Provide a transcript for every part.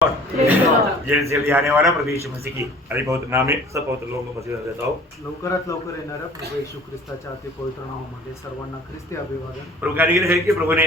जल्दी आने वाला प्रभु यीशु मसीह की अरे बहुत नाम है सब पवित्र लोगों को मसीह देता हूँ। लवकरात लवकर येणाऱ्या प्रभू येशू ख्रिस्ताच्या अति पवित्र नावामध्ये सर्वांना ख्रिस्ती अभिवादन। प्रभु का अनुग्रह है कि प्रभु ने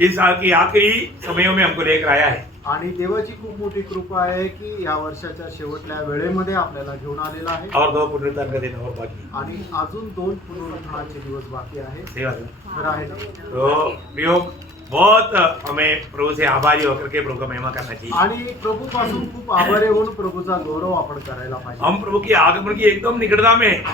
इस साल की आखिरी समयों में हमको लेकर आया है आणि देवाची खूप मोठी कृपा आहे की या वर्षाच्या शेवटल्या वेळेमध्ये आपल्याला घेऊन आलेला आहे और दो पुनरुत्थान का दिन और बाकी आणि अजून 2 पुनरुत्थानाचे दिवस बाकी आहे सही बात है। राहिलं। तो प्रयोग बहुत हमें प्रभु से आभारी होकर के प्रभु का महिमा करना चाहिए। आणि प्रभू पासून खूप आभारी होऊन प्रभूचा गौरव आपण करायला पाहिजे। हम प्रभु की आगमन की एकदम निकटता में हैं।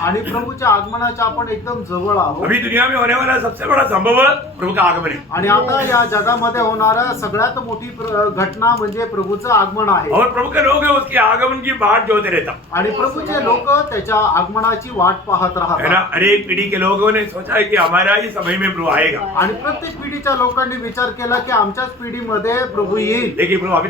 आणि प्रभूच्या आगमनाच्या आपण एकदम जवळ आहोत। अभी दुनिया में होने वाला सबसे बड़ा संभव प्रभु का आगमन है आणि आता या जगामध्ये होणारा सगळ्यात मोठी घटना म्हणजे प्रभूचं आगमन आहे। और प्रभु के लोग उसके आगमन की बाट जोते रहता आणि प्रभूचे लोक त्याच्या आगमनाची वाट पाहत है ना। राहतात। हर एक पीढ़ी के लोगों ने सोचा है कि हमारा ही समय में प्रभु आएगा, आणि प्रत्येक पिढीच्या लोकांनी विचार केला की आमच्याच पिढीमध्ये प्रभू येईल, लेकिन प्रभु अभी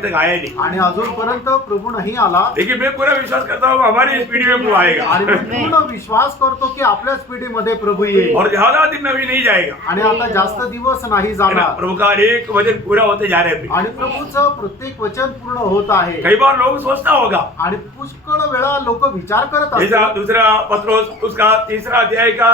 तक आया ही नहीं। आणि अजूनपर्यंत प्रभू नाही आला। लेकिन मैं पूरा विश्वास करता हूँ हमारी इस पीढ़ी में प्रभु आणि आएगा मी पूर्ण विश्वास करतो की आपल्याच पिढीमध्ये प्रभू येईल, और ज्यादा दिन अभी नहीं जाएगा। आणि आता जास्त दिवस नाही है ना। जाणार। प्रभु का एक वचन पूरा होते जा रहे हैं। आणि प्रभूचं प्रत्येक वचन पूर्ण होत आहे। कई बार लोग सोचता होगा आणि पुष्कळ वेळा लोक विचार करत जैसा असतात। दूसरा पत्रोस उसका तीसरा अध्याय का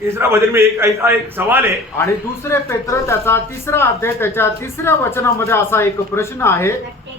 तीसरा वचन में एक ऐसा एक सवाल है। आणि दुसरे पेत्र त्याचा 3रा अध्याय त्याच्या 3ऱ्या वचनामध्ये असा एक प्रश्न आहे।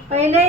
पहले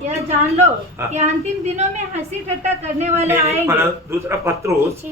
यह जान लो कि अंतिम दिनों में हंसी ठट्टा करने वाले आएंगे। दूसरा पत्रोस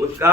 उसका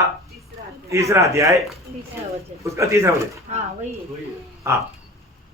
तीसरा अध्याय तीसरा वचन, उसका तीसरा वचन। हाँ वही। हाँ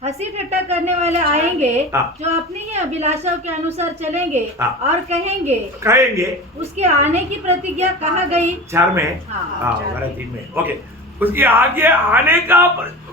हंसी ठट्टा करने वाले आएंगे हाँ। जो अपनी ही अभिलाषाओं के अनुसार चलेंगे हाँ। और कहेंगे कहेंगे उसके आने की प्रतिज्ञा कहाँ गई। 4 में है। हाँ, हाँ 4 हमारा 3 में ओके। उसके आगे आने का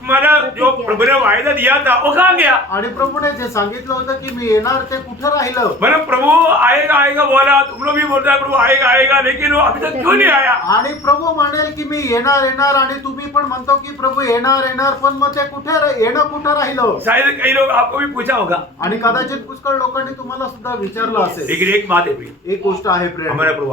मतलब जो प्रभु ने वायदा दिया था वो कहाँ गया। आणि प्रभूने जे सांगितलं होतं की मी येणार ते कुठे राहिलं। मतलब प्रभु आएगा आएगा बोला, तुम लोग भी बोलता है प्रभु आएगा आएगा, लेकिन वो अभी तक क्यों नहीं आया। आणि प्रभू म्हणेल की मी येणार येणार, आणि तुम्ही पण म्हणतो की प्रभू येणार येणार, पण मग ते येणं कुठं राहिलं। शायद कई लोग आपको भी पूछा होगा, आणि कदाचित पुष्कळ लोकांनी तुम्हाला सुद्धा विचारलं असेल। लेकिन एक बात है प्रिय, एक गोष्ट आहे प्रेम, हमारा प्रभु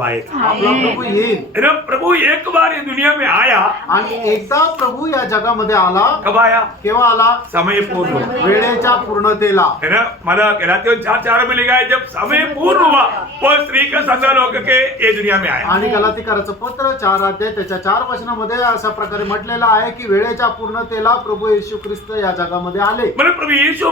आएगा। आपला प्रभू येईल। है ना। प्रभु एक बार इस दुनिया में आया। आणि एकदा प्रभू या जगामध्ये आला। कब आया। केव्हा आला। समय पूर्ण हुआ। वेळेच्या पूर्णतेला। है ना। मला गलातियों 4:4 में लिखा है जब समय पूर्ण हुआ वो स्त्री का संतान होकर के ये दुनिया में आया। आणि गलातीकराचं पत्र 4 अध्याय त्याच्या 4 वचनामध्ये अशा प्रकारे म्हटलेलं आहे की वेळेच्या पूर्णतेला प्रभू येशू ख्रिस्त या जगामध्ये आले। मतलब प्रभु यीशु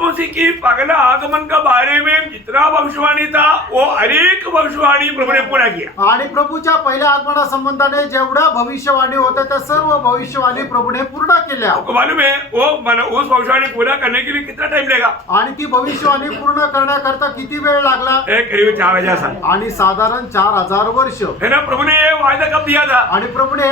मसीह की पगला आगमन का बारे में जितना भविष्यवाणी था वो हर एक भविष्यवाणी प्रभु ने पूरा किया। आणि प्रभूच्या पहिल्या आगमना संबंधाने जेवढ्या भविष्यवाणी होत्या त्या सर्व भविष्यवाणी प्रभूने पूर्ण केल्या। आपको मालूम है वो उस भविष्यवाणी पूरा करने के लिए कितना टाइम लेगा। आणि ती भविष्यवाणी पूर्ण करण्याकरता किती वेळ लागला। करीब 4000 साल। आणि साधारण 4000 वर्ष। है ना। प्रभु ने ये वायदा कब दिया था। आणि प्रभूने हे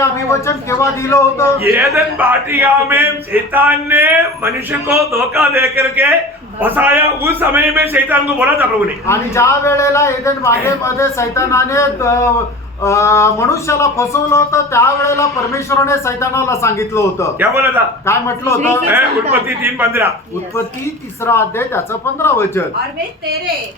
अभिवचन केव्हा दिलं होतं। एदन वाटिका में शैतान ने मनुष्य को धोखा दे करके फसाया, उस समय में शैतान को बोला था प्रभु ने। आणि ज्या वेळेला एदेन बागेमध्ये सैतानाने मनुष्याला फसवलं होतं त्यावेळेला परमेश्वराने सैतानाला सांगितलं होतं। क्या बोला था। काय म्हटलं होतं। उत्पत्ति 3:15। उत्पत्ति 3रा अध्याय त्याचं 15 वचन। और मैं तेरे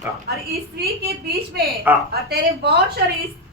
और इस स्त्री के बीच में हाँ। और तेरे वंश और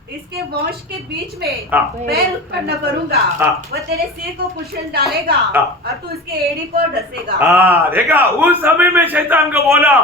इसके वंश के बीच में हाँ। पैर उत्पन्न करूंगा। हाँ। वह तेरे सिर को कुचल डालेगा हाँ। और तू इसके एड़ी को डसेगा। हाँ देखा, उस समय में शैतान को बोला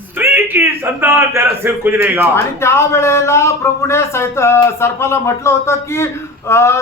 स्त्री की संतान तेरा सिर कुचलेगा। आणि त्या वेळेला प्रभूने सर्पाला म्हटलं होतं की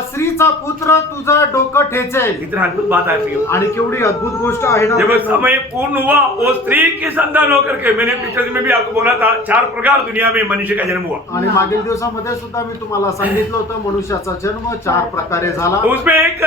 स्त्रीचा पुत्र तुझं डोकं ठेचेल। कितना अद्भुत बात है प्रियो। आणि केवढी अद्भुत गोष्ट आहे ना। जब समय पूर्ण हुआ वो स्त्री की संतान होकर के, मैंने पिछले में भी आपको बोला था 4 प्रकार दुनिया में मनुष्य का जन्म हुआ। आणि मागील दिवसामध्ये सुद्धा मी तुम्हाला सांगितलं होतं मनुष्याचा जन्म 4 प्रकारे झाला। उसमें एक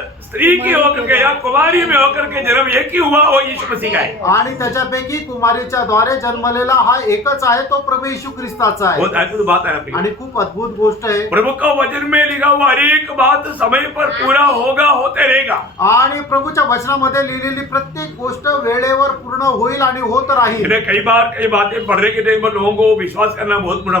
स्त्री की होकर के या कुमारी में होकर के जन्म एक ही हुआ, वो यीशु मसीह का है। आणि त्याच्यापैकी कुमारीच्या द्वारे जन्मलेला हा एकच आहे, तो प्रभू येशू ख्रिस्ताचा आहे। बहुत अद्भुत बात है प्रियो। आणि खूप अद्भुत गोष्ट आहे। प्रभु का वचन में लिखा हुआ हर एक बात समय पर पूरा होगा, होते रहेगा। आणि प्रभूच्या वचनामध्ये लिहिलेली प्रत्येक गोष्ट वेळेवर पूर्ण होईल आणि होत राहील। कई बार कई बातें पढ़ने के टाइम पर लोगों को विश्वास करना बहुत बड़ा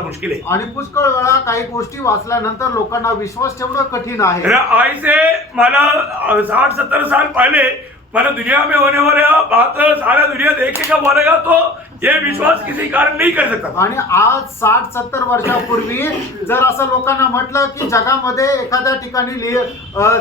मुश्किल है। आणि पुष्कळ वेळा काही गोष्टी वाचल्यानंतर लोकांना विश्वास ठेवणं कठीण आहे। आज से मला 60-70 साल पहले माना दुनिया में होने वाला बात सारा दुनिया देखेगा बोलेगा तो ये विश्वास किसी कारण नहीं कर सकता। आणि आज 60-70 वर्षापूर्वी जर असं लोकांना म्हटलं की जगामध्ये एखाद्या ठिकाणी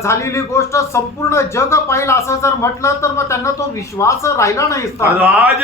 झालेली गोष्ट संपूर्ण जग पाहिल असं जर म्हटलं तर मग त्यांना तो विश्वास राहिला नाही। आज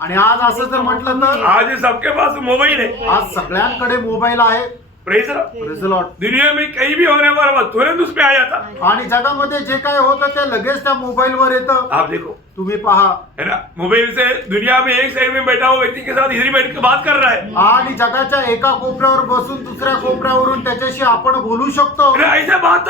आणि आज असं जर म्हटलं तर आज सबके पास मोबाइल है। आज सगळ्यांकडे मोबाईल आहे. Praise Lord. Praise the Lord. दुनिया में कहीं भी होने वाला तुरंत उसमें आ जाता। आणि जगामध्ये जे काय होतं ते लगेच त्या मोबाईलवर येतं. आप देखो तुम्ही पहा. है ना, मोबाइल से दुनिया में एक साइड में बैठा हुआ व्यक्ति के साथ इधर बैठ के बात कर रहा है। आणि जगाच्या एका कोपऱ्यावर बसून दुसऱ्या कोपऱ्यावरून त्याच्याशी आपण बोलू शकतो. है ना, ऐसा बात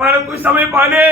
मतलब कुछ समय पहले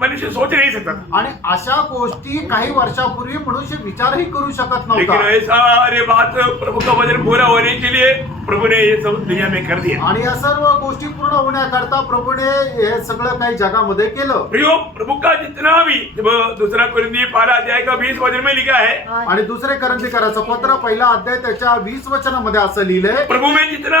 मनुष्य सोच नहीं सकता था। आणि अशा गोष्टी काही वर्षापूर्वी मनुष्य विचारही करू शकत लेकिन नव्हता. ऐसा अरे बात प्रभु का वचन पूरा होने के लिए प्रभु ने ये सब दुनिया में कर दिया। आणि या सर्व गोष्टी पूर्ण होण्याकरता प्रभूने हे सगळं काही जगामध्ये केलं. प्रियो, प्रभु का जितना भी जब दूसरा कुरिन्थी 12 अध्याय का 20 वचन में लिखा है, आणि दुसरे करंथीकराचं पत्र पहिला अध्याय त्याच्या 20 वचनामध्ये असं लिहिलंय. प्रभु में जितना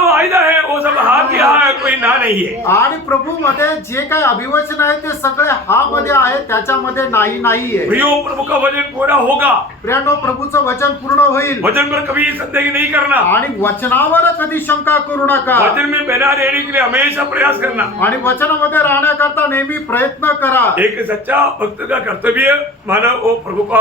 वायदा है वो सब हाँ की हाँ है, कोई ना नहीं है। आणि प्रभू मध्ये जे काही अभिवचन आहे ते सगळे हा मध्ये आहे, त्याच्यामध्ये नाही नाहीये. प्रियो, प्रभु का वचन पूरा होगा। प्रियानो, प्रभूचं वचन पूर्ण होईल. वचन पर कभी संदेह नहीं करना। आणि वचनावर कधी शंका करू नका. वचन में बना रहने के लिए हमेशा प्रयास करना। आणि वचनामध्ये राहण्याकरता नेहमी प्रयत्न करा. एक सच्चा भक्त का कर्तव्य मानव वो प्रभु का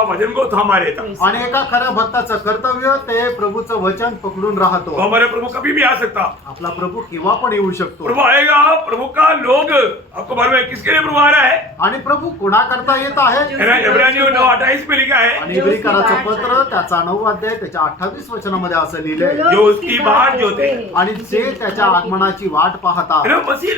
वचन को थामा रहता। आणि एका खऱ्या भक्ताचं कर्तव्य ते प्रभूचं वचन पकडून तो राहतो. हमारे प्रभु कभी भी आ सकता। आपला प्रभू केव्हा पण येऊ शकतो. प्रभु आएगा, प्रभु का लोग आपको मालूम है किसके लिए प्रभु आ रहा है? आणि प्रभू कोणाकरता येत आहे. है ना, इब्रानियों 9:28 में लिखा है, आणि इब्रियकाराचं पत्र त्याचा 9 अध्याय त्याच्या 28 वचनामध्ये असं लिहिलंय. जो उसकी बाट जोते। आणि जे त्याच्या आगमनाची वाट पाहतात. है ना, मसीह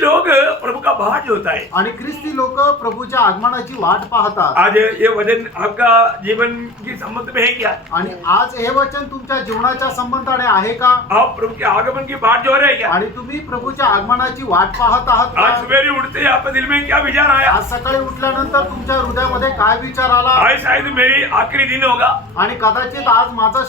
लोग प्रभु का बाट जोता है। आणि ख्रिस्ती लोक प्रभूच्या आगमनाची वाट पाहतात. आज ये वचन आपका जीवन की संबंध में है क्या? आणि आज हे वचन तुमच्या जीवनाच्या संबंधाने आहे का? आप प्रभु के आगमन की बाट जो रहे हैं क्या? आणि तुम्ही प्रभूच्या आगमनाची वाट पाहत आहात आज का? सवेरे उठते ही आपके दिल में क्या विचार आया? आज सकाळी उठल्यानंतर तुमच्या हृदयामध्ये काय विचार आला? आज शायद मेरी आखिरी दिन होगा। आणि कदाचित आज माझा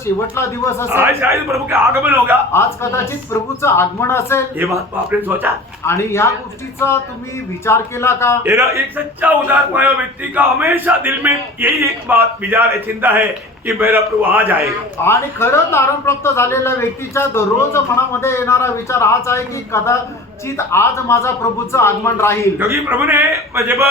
शेवटला दिवस आज असेल. शायद प्रभु का आगमन होगा। आज कदाचित प्रभूचं आगमन असेल. ये बात को आपने सोचा? आणि ह्या गोष्टीचा तुम्ही विचार केला का? मेरा एक सच्चा उदार पाया व्यक्ति का हमेशा दिल में यही एक बात विचार है, चिंता है कि मेरा प्रभु आ जाएगा। आणि खरं तारण प्राप्त झालेल्या व्यक्तीच्या दररोज मनामध्ये येणारा विचार हाच आहे की कदाचित आज माझा प्रभूचं आगमन राहील. क्योंकि प्रभु ने जब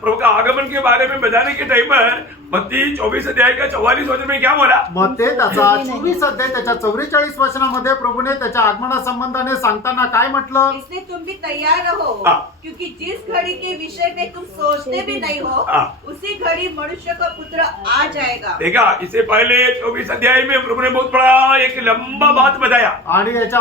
प्रभु का आगमन के बारे में बताने के टाइम पर मत्ती 24 अध्याय का 44 वचन में क्या बोला? मग ते त्याचा 24 अध्याय त्याच्या 44 वचनामध्ये प्रभूने त्याच्या आगमनासंबंधाने सांगताना काय म्हटलं? इसलिए तुम भी तैयार रहो, हाँ। क्योंकि जिस घड़ी के विषय में तुम सोचते भी नहीं हो, हाँ। उसी घड़ी मनुष्य का पुत्र आ जाएगा। देखा, इससे पहले 24 अध्याय में प्रभु ने बहुत बड़ा एक लंबा बात बताया। आणि याच्या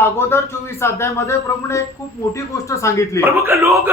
अगोदर 24 अध्यायामध्ये प्रभूने एक खूप मोठी गोष्ट सांगितली. प्रभु का लोग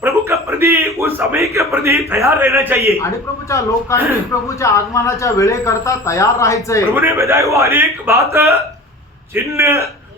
प्रभु का प्रति उस समय के प्रति तैयार रहना चाहिए। आणि प्रभूच्या लोकांनी प्रभूच्या आगमनाच्या वेळेकरता तयार राहायचंय. प्रभु ने बताया हुआ हर एक बात चिन्ह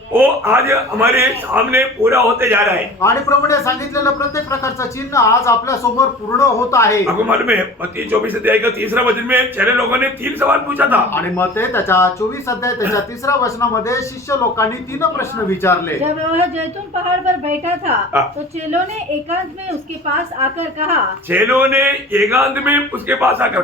वो आज हमारे सामने पूरा होते जा रहा है। आणि प्रभूने सांगितलेलं प्रत्येक प्रकारचं चिन्ह आज आपल्या समोर पूर्ण होत आहे. आपको मालूम है मत्ती 24 अध्याय का 3रा वचन में चेले लोगों ने 3 सवाल पूछा था। आणि मग ते त्याच्या 24 अध्याय त्याच्या 3ऱ्या वचनामध्ये शिष्य लोकांनी 3 प्रश्न विचारले. जब वह जैतून पहाड़ पर बैठा था हाँ। तो चेलों ने एकांत में उसके पास आकर कहा, चेलों ने एकांत में उसके पास आकर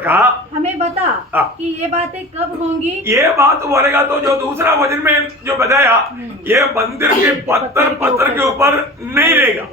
कहा, हमें बता हाँ। कि ये बातें कब होंगी? ये बात बोलेगा तो जो दूसरा वचन में जो बताया, ये मंदिर के पत्थर के ऊपर नहीं रहेगा।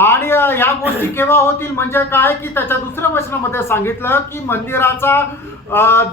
आणि ह्या गोष्टी केव्हा होतील म्हणजे काय की त्याच्या दुसऱ्या वचनामध्ये सांगितलं की मंदिराचा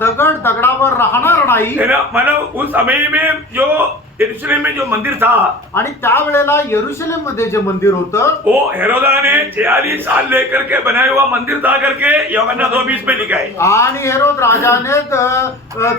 दगड दगडावर राहणार नाही. है ना, मतलब उस समय में जो यरूशलेम में जो मंदिर था, आणि त्यावेळेला यरुशलेम मध्ये जे मंदिर होतं वो हेरोदा ने 46 साल लेकर के बनाया हुआ मंदिर था करके यूहन्ना 2:20 में लिखा है। आणि हेरोद राजाने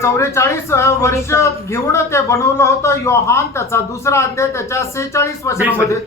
44 वर्ष घेऊन ते बनवलं होतं. योहान त्याचा दुसरा अध्याय त्याच्या 46 वचनामध्ये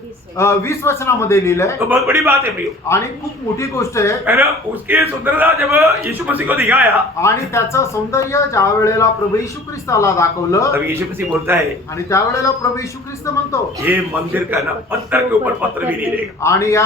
20 वचनामध्ये लिहिलंय. तो बहुत बड़ी बात है प्रियो। आणि खूप मोठी गोष्ट आहे. है ना, उसकी सुंदरता जब यीशु मसीह को दिखाया, आणि त्याचं सौंदर्य ज्या वेळेला प्रभू येशू ख्रिस्ताला दाखवलं तब यीशु मसीह बोलता है, आणि त्यावेळेला प्रभू येशू ख्रिस्त म्हणतो ये मंदिर का ना पत्थर के ऊपर पत्थर भी नहीं रहेगा। आणि या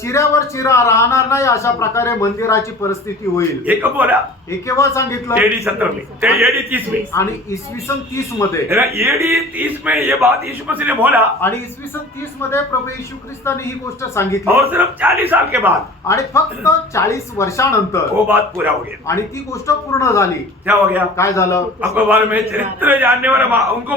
चिऱ्यावर चिरा राहणार नाही, अशा प्रकारे मंदिराची परिस्थिती होईल. ये कब बोला? हे केव्हा सांगितलं? AD 17 में, AD 30 में। आणि इसवी सन 30 मध्ये. है ना, AD 30 में ये बात यीशु मसीह ने बोला, आणि इसवी सन 30 मध्ये प्रभू येशू ख्रिस्ताने ही गोष्ट सांगितली. और सिर्फ 40 साल के बाद आणि फक्त 40 वर्षानंतर वो बात पूरा हो गया। आणि ती गोष्ट पूर्ण झाली. क्या हो गया? काय झालं? आपको मालूम है, चरित्र जानने वाला उनको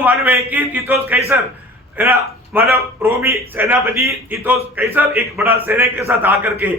मालूम है कि तीतुस कैसर, है ना, मतलब रोमी सेनापति तीतुस कैसर एक बड़ा सैनिक के साथ आकर के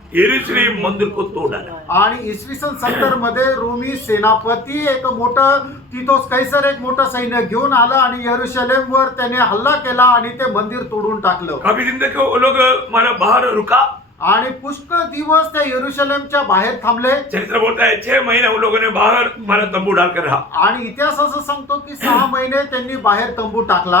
यरूशलेम मंदिर को तोड़ डाला। आणि इसवी सन 70 मध्ये रोमी सेनापती एक मोठं तितोस कैसर एक मोठं सैन्य घेऊन आलं आणि यरूशलेमवर त्याने हल्ला केला आणि ते मंदिर तोडून टाकलं. काफी दिन तक वो लोग माना बाहर रुका। आणि पुष्कळ दिवस त्या यरूशलेमच्या बाहेर थांबले. चरित्र बोलता है 6 महीने उन लोगों ने बाहर माना तंबू डालकर रहा। आणि इतिहास असं सांगतो की 6 महिने त्यांनी बाहेर तंबू टाकला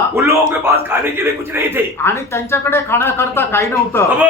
उन लोगों के पास खाने के लिए कुछ नहीं थे। आणि त्यांच्याकडे खाण्याकरता काही नव्हतं. अब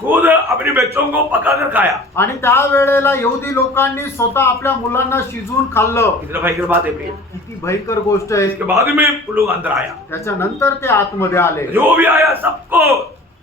खुद अपने बच्चों को पकाकर खाया। आणि त्या वेळेला यहुदी लोकांनी स्वतः आपल्या मुलांना शिजवून खाल्लं. कितना भयंकर बात है प्रिय। किती भयंकर गोष्ट आहे. इसके बाद में वो लोग अंदर आया। त्याच्यानंतर ते आतमध्ये आले. जो भी आया सबको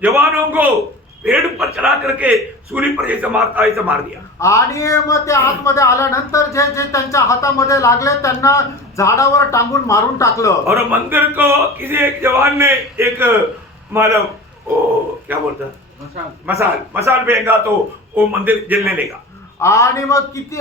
जवानों को पेड़ पर चढ़ा करके सूली पर जैसे मारता ऐसे मार दिया। आणि मग ते आतमध्ये आल्यानंतर जे जे त्यांच्या हातामध्ये लागले त्यांना झाडावर टांगून मारून टाकलं. और मंदिर को किसी एक जवान ने एक मालूम ओ क्या बोलता मसाल फेंका तो वो मंदिर जलने लगा। आणि मग किती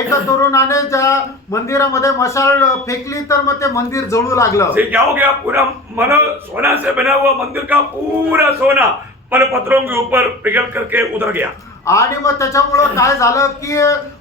एका तरुणाने ज्या मंदिरामध्ये मशाल फेकली तर मग ते मंदिर जळू लागलं. से क्या हो गया पूरा मानो सोना से बना हुआ मंदिर का पूरा सोना मानो पत्थरों के ऊपर पिघल करके उतर गया। आणि मग त्याच्यामुळं काय झालं की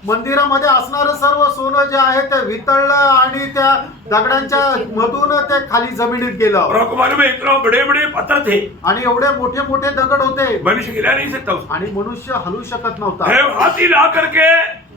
मंदिरामध्ये असणारं सर्व सोनं जे आहे ते वितळलं आणि त्या दगडांच्या मधून ते खाली जमिनीत गेलं. और आपको मालूम है इतना बड़े बड़े पत्थर थे आणि एवढे मोठे मोठे दगड होते मनुष्य गिरा नहीं सकता उसको। आणि मनुष्य हलू शकत नव्हता. है हाथी ला करके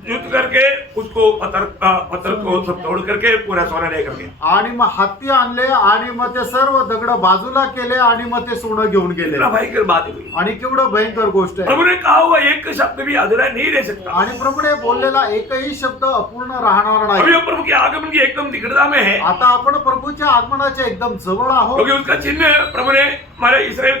युद्ध करके उसको पत्थर को सब तोड़ करके पूरा सोना लेकर गया। आणि मग हत्ती आणले आणि मग ते सर्व दगड बाजूला केले आणि मग ते सोनं घेऊन गेले. इतना भयंकर बात है भाई। आणि केवढं भयंकर गोष्ट आहे. प्रभु ने कहा हुआ एक शब्द भी अधूरा नहीं रह सकता। आणि प्रभूने बोललेला एकही शब्द अपूर्ण राहणार अभी नाही. हम प्रभु के आगमन की एकदम निकटता में है आता आपण प्रभूच्या आगमनाच्या एकदम जवळ आहोत. क्योंकि उसका चिन्ह प्रभु ने हमारे इसराइल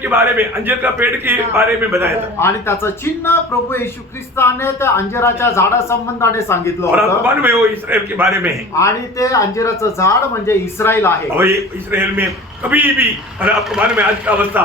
के बारे में अंजीर का पेड़ के बारे में बताया था। आणि त्याचं चिन्ह प्रभू येशू ख्रिस्ताने त्या अंजिराच्या झाडासंबंधाने सांगितलं और होतं. आगमन में वो इसराइल के बारे में है। आणि ते अंजिराचं झाड म्हणजे इस्रायल आहे. और ये इसराइल में कभी भी और आपको मालूम है आज का अवस्था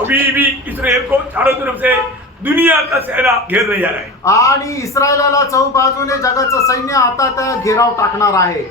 अभी भी इसराइल को चारों तरफ से दुनिया का सेना घेरने जा रहा है। आणि इस्रायलाला चौबाजूने जगाचं सैन्य आता त्या घेराव टाकणार आहे.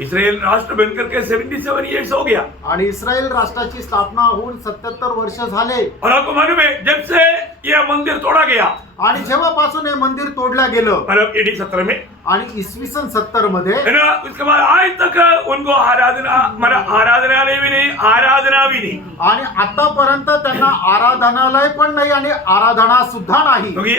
इसराइल राष्ट्र बनकर के 77 ईयर्स हो गया। आणि इस्रायल राष्ट्राची स्थापना होऊन 77 वर्ष झाले. और आपको मालूम है जब से यह मंदिर तोड़ा गया आणि जेव्हापासून हे मंदिर तोडलं गेलं मतलब AD 17 में आणि इसवी सन 70 मध्ये है ना उसके बाद आज तक उनको आराधनालय भी नहीं आराधना भी नहीं। आणि आतापर्यंत त्यांना आराधनालय पण नाही आणि आराधना सुद्धा नाही. क्योंकि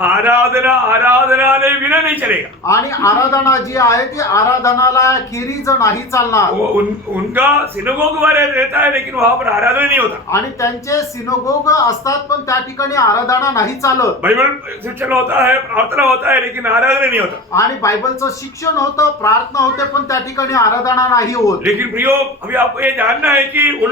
आराधनालय बिना नहीं चलेगा। आणि आराधना जी आहे ती आराधनालयाखेरीज नाही चालणार. वो उनका सिनोगोग वाले रहता है लेकिन वहां पर आराधना नहीं होता। आणि त्यांचे सिनोगोग असतात पण त्या ठिकाणी आराधना नाही चालत. बाइबल शिक्षण होता है प्रार्थना होता है लेकिन आराधना नहीं होता। आणि बायबलचं शिक्षण होतं प्रार्थना होते पण त्या ठिकाणी आराधना नाही होत. लेकिन प्रियो अभी आपको ये जानना है कि उन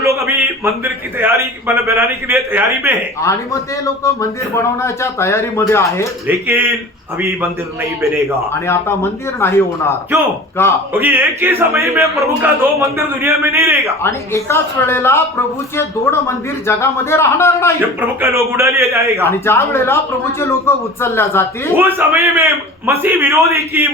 लोग अभी मंदिर की तैयारी बनाने के लिए तैयारी में है। आणि मग ते लोक मंदिर बनवण्याच्या तयारीमध्ये आहेत. लेकिन अभी मंदिर नहीं बनेगा। आणि आता मंदिर नाही होणार. क्यों? का? क्योंकि एक ही समय में प्रभु का 2 मंदिर दुनिया में नहीं रहेगा। आणि एकाच वेळेला प्रभूचे 2 मंदिर जगामध्ये राहणार नाही. जब प्रभु का लोग उड़ा लिया जाएगा आणि ज्या वेळेला प्रभूचे लोक उचलल्या जातील उस समय में मसीह विरोधी की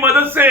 मदद से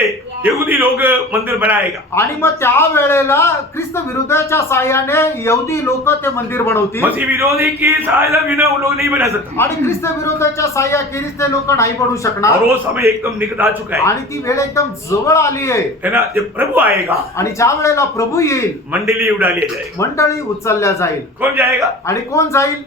यहूदी लोग मंदिर बनाएगा। आणि मग त्या वेळेला ख्रिस्त विरोधाच्या साहाय्याने यहुदी लोक ते मंदिर बनवतील. मसीह विरोधी की सहायता बिना वो लोग नहीं बना सकते। आणि ख्रिस्त विरोधाच्या साहाय्याखेरीज ते लोक नाही बनू शकणार. और वो समय एकदम निकट आ चुका है। आणि ती वेळ एकदम जवळ आली आहे. है ना जब प्रभु आएगा आणि ज्या वेळेला प्रभू येईल मंडली उड़ा लिया जाएगा। मंडळी उचलल्या जाईल. कौन जाएगा? आणि कोण जाईल?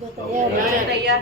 तैयार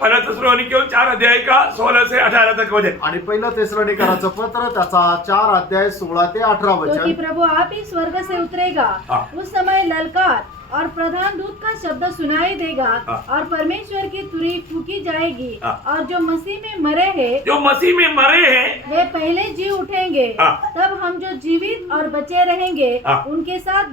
पहिला तेसलोनिकैयों 4 अध्याय का 16 से 18 तक वचन। आणि पहिलं तेसलोनिकराचं पत्र त्याचा 4 अध्याय 16 ते 18 क्योंकि वचन. प्रभु आप ही स्वर्ग से उतरेगा। हाँ। उस समय ललकार और प्रधान दूत का शब्द सुनाई देगा हाँ। और परमेश्वर की तुरही फूकी जाएगी हाँ। और जो मसीह में मरे हैं जो मसीह में मरे हैं वे पहले जी उठेंगे। हाँ। तब हम जो जीवित और बचे रहेंगे हाँ। उनके साथ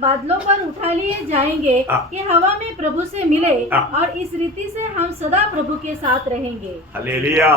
बादलों पर उठा लिए जाएंगे हाँ। कि हवा में प्रभु से मिले हाँ। और इस रीति से हम सदा प्रभु के साथ रहेंगे। हालेलुया।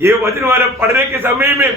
ये वचन हमारे पढ़ने के समय में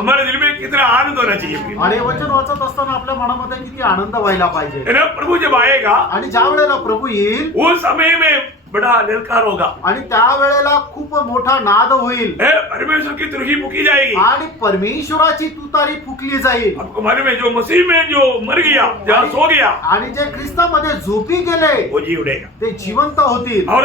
हमारे दिल में कितना आनंद होना चाहिए। आणि हे वचन वाचत असताना आपल्या मनामध्ये किती आनंद व्हायला पाहिजे. है ना प्रभु जब आएगा आणि ज्या वेळेला प्रभू येईल उस समय में बड़ा ललकार होगा। आणि त्यावेळेला खूप मोठा नाद होईल ए, परमेश्वर की तुरही फूकी जाएगी। आणि परमेश्वराची तुतारी फुकली जाईल आपको मालूम है जो मसीह में जो मर गया, जहाँ सो गया, आणि जे ख्रिस्तामध्ये झोपी गेले वो जी उठेगा ते जिवंत होतील और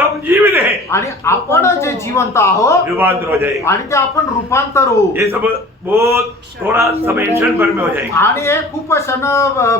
हम जीवित है आणि आपण जे जिवंत आहोत रूपांतर हो जाएगा। आणि ते आपण रूपांतर होऊ ये सब बहुत थोड़ा समय क्षण भर में हो जाएगा। आणि हे खूप क्षण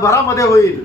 भरामध्ये होईल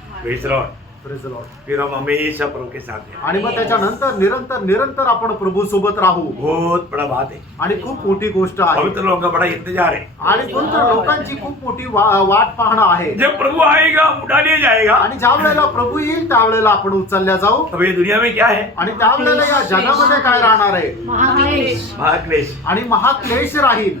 Praise the Lord। Praise the Lord. फिर हम हमेशा प्रभु के साथ हैं। आणि मग त्याच्यानंतर निरंतर आपण प्रभू सोबत राहू बहुत बड़ा बात है। आणि खूप मोठी गोष्ट आहे पवित्र लोगों का बड़ा इंतजार है। आणि पवित्र लोकांची खूप मोठी वाट पाहणं आहे जब प्रभु आएगा उठा लिया जाएगा। आणि ज्या वेळेला प्रभू येईल त्यावेळेला आपण उचलल्या जाऊ अब ये दुनिया में क्या है? आणि त्यावेळेला या जगामध्ये काय राहणार आहे महाक्लेश महाक्लेश। आणि महाक्लेश राहील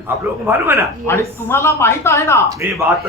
आप लोगों को मालूम है ना? आणि तुम्हाला माहित आहे ना ये बात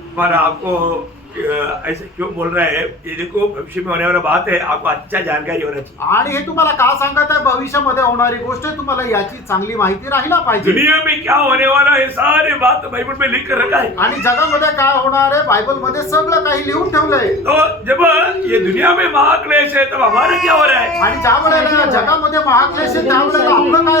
पर आपको ऐसे क्यों बोल रहे हैं? ये देखो भविष्य में होने वाला बात है, आपको अच्छा जानकारी होना चाहिए। आणि हे तुम्हाला का सांगत आहे भविष्यामध्ये होणारी गोष्ट आहे, तुम्हाला याची चांगली माहिती राहिला पाहिजे दुनिया में क्या होने वाला है सारी बात बाइबल में लिख कर रखा है। आणि जगामध्ये काय होणार आहे बायबल मध्ये सगळं काही लिहून ठेवलंय तो जब ये दुनिया में महाक्लेश है तब हमारा क्या हो रहा है? आणि ज्या वेळेला या जगामध्ये महाक्लेश आहे त्यावेळेला आपलं काय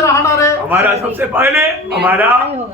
राहणार आहे हमारा सबसे पहले हमारा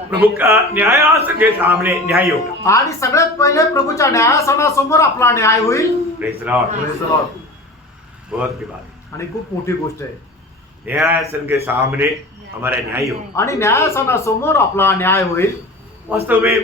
प्रभु का न्यायासन के सामने न्याय होगा। आणि सगळ्यात पहिले प्रभूच्या न्यायासनासमोर आपला न्याय होईल Praise the Lord। Praise the Lord. बहुत की बात है। आणि खूप मोठी गोष्ट आहे न्यायासन के सामने हमारा न्याय होगा। आणि न्यायासनासमोर आपला न्याय होईल वास्तव में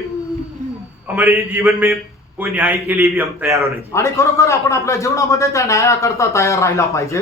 हमारे जीवन में कोई न्याय के लिए भी हम तैयार होने चाहिए। आणि खरोखर आपण आपल्या जीवनामध्ये त्या न्यायाकरता तयार राहिला पाहिजे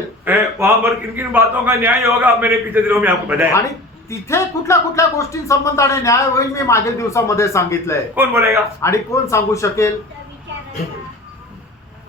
वहां पर किन किन बातों का न्याय होगा मैंने पिछले दिनों में आपको बताया। आणि तिथे कुठल्या गोष्टींसंबंधाने न्याय होईल मी मागील दिवसामध्ये सांगितलंय कौन बोलेगा? आणि कोण सांगू शकेल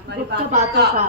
गुप्त बातों का,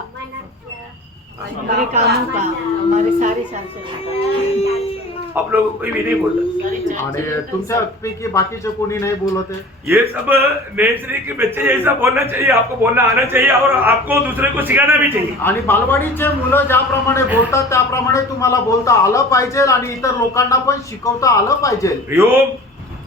हमारे कामों का, हमारे सारे सांस्कृतिक आप लोग कोई भी नहीं बोलता। आणि तुमच्यापैकी बाकीचे कोणी नाही बोलत आहे ये सब नर्सरी के बच्चे जैसा बोलना चाहिए, आपको बोलना आना चाहिए और आपको दूसरे को सिखाना भी चाहिए। आणि बालवाडीचे मुलं ज्याप्रमाणे बोलतात त्याप्रमाणे तुम्हाला बोलता आलं पाहिजे आणि इतर लोकांना पण शिकवता आलं पाहिजे योग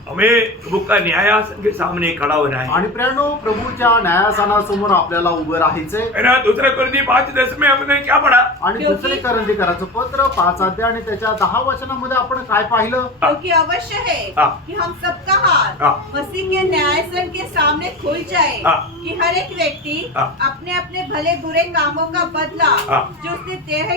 हमें प्रभु का न्यायासन के सामने खड़ा होना है। आणि प्रियानो प्रभूच्या न्यायासनासमोर आपल्याला उभं राहायचंय है ना? दूसरा कुरिन्थी 5:10 में हमने क्या पढ़ा? आणि दुसरे करंदीकराचं पत्र 5 अध्याय आणि त्याच्या 10 वचनामध्ये आपण काय पाहिलं क्योंकि अवश्य है हाँ। कि हम सबका हाथ हाँ। मसीह के न्यायासन के सामने खुल जाए हाँ। कि हर एक व्यक्ति हाँ। अपने अपने भले बुरे कामों का बदला हाँ। जो उसने देह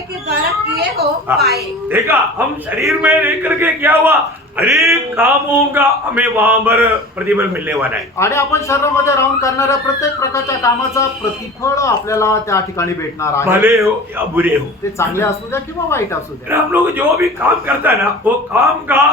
के द्वारा किए हो हाँ। पाए। देखा हम शरीर में रह करके क्या हुआ? अनेक कामों का हमें वहां पर प्रतिफल मिलने वाला है। आणि आपण शरीरामध्ये राहून करणाऱ्या प्रत्येक प्रकारच्या कामाचा प्रतिफळ आपल्याला त्या ठिकाणी भेटणार आहे भले हो या बुरे हो, ते चांगले असू द्या किंवा वाईट असू है द्या ना? हम लोग जो भी काम करता है ना वो काम का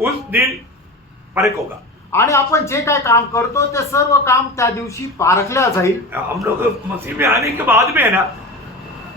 उस दिन परख होगा। आणि आपण जे काय काम करतो ते सर्व काम त्या दिवशी पारखल्या जाईल हम लोग मसीह में आने के बाद में है ना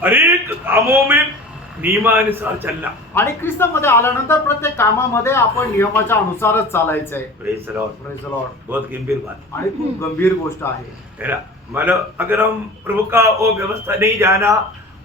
अनेक कामों में नियमानुसार चलना। आणि ख्रिस्तामध्ये आल्यानंतर प्रत्येक कामामध्ये आपण नियमाच्या अनुसारच चालायचंय Praise the Lord। Praise the Lord. बहुत गंभीर बात आणि खूप गंभीर गोष्ट आहे है ना? मतलब अगर हम प्रभु का वो व्यवस्था नहीं जाना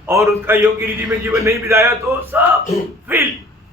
और उसका योग्य रीति में जीवन नहीं बिताया तो सब फेल।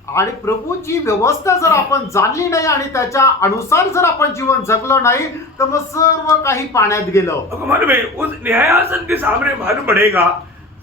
आणि प्रभूची व्यवस्था जर आपण जाणली नाही आणि त्याच्या अनुसार जर आपण जीवन जगलं नाही तर मग सर्व काही पाण्यात गेलं आपको मालूम है उस न्यायासन के सामने मालूम पड़ेगा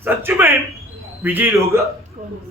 सच में विजयी लोग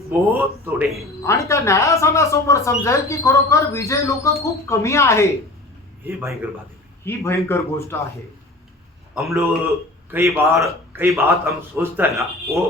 बहुत थोड़े हैं। आणि त्या न्यायासनासमोर समजेल की खरोखर विजय लोक खूप कमी आहे ये भयंकर बात है। ही भयंकर गोष्ट आहे हम लोग कई बात हम सोचता है ना वो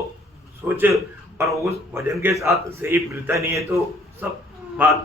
सोच और उस वजन के साथ सही मिलता नहीं है तो सब बात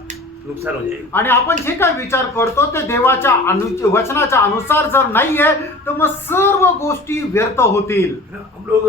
नुकसान हो जाएगी। आणि आपण जे काय विचार करतो ते देवाच्या वचनाच्या अनुसार जर नाहीये तर मग सर्व गोष्टी व्यर्थ होतील है ना? हम लोग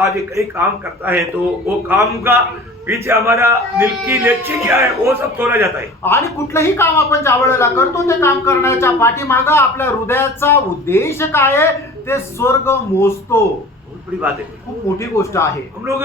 आज कई काम करता है तो वो काम का पीछे हमारा दिल की लक्ष्य क्या है वो सब तोड़ा जाता है। आणि कुठलंही काम आपण ज्या वेळेला करतो ते काम करण्याच्या पाठीमागं आपल्या हृदयाचा उद्देश काय आहे ते स्वर्ग मोजतो बहुत बड़ी बात है। खूप मोठी गोष्ट आहे हम लोग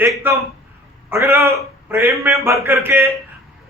एकदम अगर प्रेम में भर करके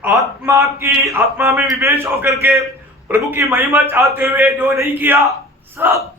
आत्मा में विवेश होकर के प्रभु की महिमा चाहते हुए जो नहीं किया सब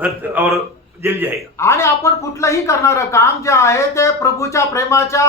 व्यर्थ और जल जाएगा। आणि आपण कुठलंही करणारं काम जे आहे ते प्रभूच्या प्रेमाच्या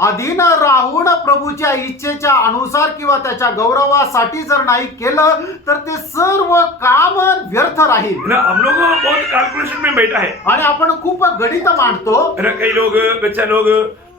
अधीन राहून प्रभूच्या इच्छेच्या अनुसार किंवा त्याच्या गौरवासाठी जर नाही केलं तर ते सर्व काम व्यर्थ राहील। ना हम लोग बहुत कैलकुलेशन में बैठा है। आणि आपण खूप गणित मांडतो। ना कई लोग बच्चा लोग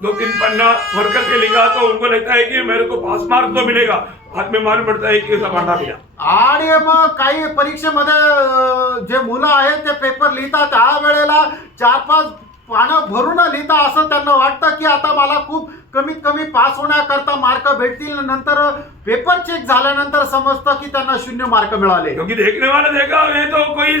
2-3 पन्ना भर करके लिखा तो उनको लगता है कि मेरे को पास मार्क तो मिलेगा, हाथ में मालूम पड़ता है कि उसका भांडा मिला। आणि मग काही परीक्षेमध्ये जे मुलं आहेत ते पेपर लिहितात त्या वेळेला 4-5 पानं भरून लिहिता असं त्यांना वाटतं की आता मला खूप कमीत कमी पास होण्याकरता मार्क भेटतील। नंतर पेपर चेक झाल्यानंतर समजतं की त्यांना 0 मार्क मिळाले। क्योंकि देखने वाला देखा ये तो कोई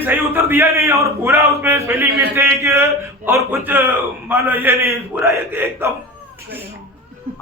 सही उत्तर दिया नहीं और पूरा उसमें स्पेलिंग मिस्टेक और कुछ मानो ये नहीं, पूरा एकदम।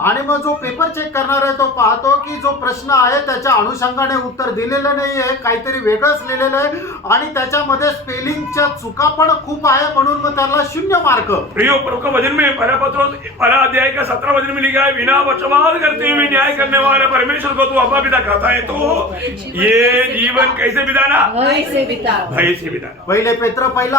आणि मग जो पेपर चेक करणार आहे तो पाहतो की जो प्रश्न आहे त्याच्या अनुषंगाने उत्तर दिलेलं नाही आहे, काहीतरी वेगळंच लिहिलेलं आहे आणि त्याच्यामध्ये स्पेलिंगच्या चुका पण खूप आहे, म्हणून मग त्याला 0 मार्क। प्रियो प्रभु का वचन में पहला अध्याय का 17 वचन में लिखा है, बिना पक्षपात करते हुए न्याय करने वाले परमेश्वर को तू अब्बा पिता कहता है, तो ये जीवन कैसे बिताना? भय से बिता। भय से बिताना। पहिले पेत्र पहिला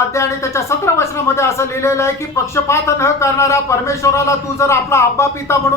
अध्याय आणि त्याच्या 17 वचनामध्ये असं लिहिलेलं आहे की पक्षपात न करणाऱ्या परमेश्वराला तू जर आपला अब्बा पिता म्हणून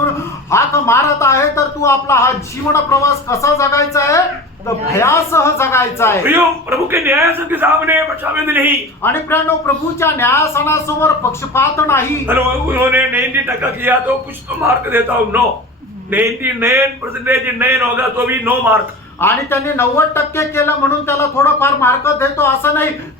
हाक मारत आहे तर तू आपला हा जीवन प्रवास कसा जगायचा आहे? तर भयासह जगायचा आहे। प्रियो प्रभु के न्यायासन के सामने पक्षपात नहीं। आणि प्रियांनो प्रभूच्या न्यायासनासमोर पक्षपात नाही। हेलो, उन्होंने 90% किया तो कुछ तो मार्क देता हूँ, नो 99% 9 होगा तो भी नो मार्क। आणि त्यांनी 90% केलं म्हणून त्याला थोडंफार मार्क देतो असं नाही,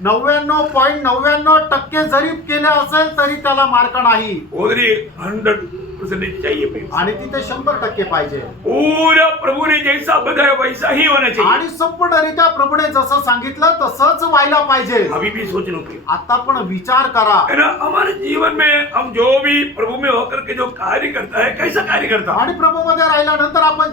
99.99% जरी केले असेल तरी त्याला मार्क नाही। उधरी 100% चाहिए आणि तिथे 100% पाहिजे। पूरा प्रभु ने जैसा बताया वैसा ही होना चाहिए। आणि संपूर्णरित्या प्रभूने जसं सांगितलं तसंच व्हायला पाहिजे। अभी भी सोच लो कि आता पण विचार करा, है ना, हमारे जीवन में हम जो भी प्रभु में होकर के जो कार्य करता है कैसा कार्य करता है, आणि प्रभूमध्ये राहिल्यानंतर आपण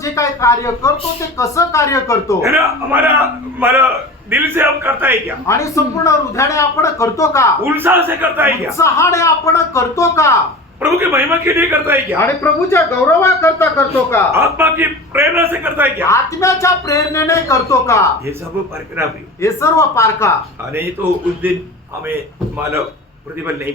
जे काही कार्य करतो ते कसं कार्य करतो, है ना, हमारा दिल से हम करता है क्या? आणि संपूर्ण हृदयाने आपण करतो का? उत्साह से करता है क्या? उत्साहाने आपण करतो का? प्रभु की महिमा के लिए करता है क्या? आणि प्रभूच्या गौरवाकरता करतो का? आत्मा की प्रेरणा से करता है क्या? आत्म्याच्या प्रेरणेने करतो का? ये सब परखना भी, हे सर्व पारखा। नहीं तो उस दिन हमें मानो प्रतिफल नहीं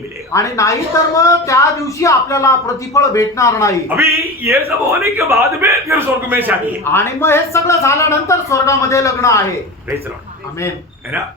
मिलेगा। आणि नाही तर मग त्या दिवशी आपल्याला प्रतिफळ भेटणार नाही। अभी ये सब होने के बाद में फिर स्वर्ग में शादी है। आणि मग हे सगळं झाल्यानंतर स्वर्गामध्ये लग्न आहे। Praise the lord. आमेन। है ना,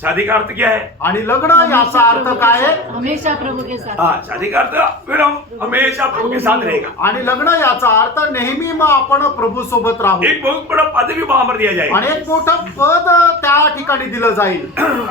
शादी का अर्थ क्या है? आणि लग्न याचा अर्थ काय आहे? हमेशा प्रभु के साथ। हाँ, शादी का अर्थ फिर हम हमेशा प्रभु के साथ रहेगा। आणि लग्न याचा अर्थ नेहमी मग आपण प्रभू सोबत राहू। एक बहुत बड़ा पद भी वहां पर दिया जाएगा आणि एक मोठं पद त्या ठिकाणी दिलं जाईल।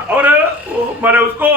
और मैंने उसको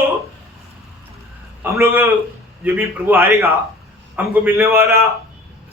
हम लोग जो भी प्रभु आएगा हमको मिलने वाला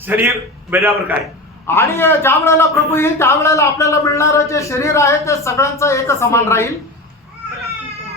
शरीर बराबर का है। आणि ज्या वेळेला प्रभू येईल त्या वेळेला आपल्याला मिळणारं जे शरीर आहे ते सगळ्यांचं एक समान राहील।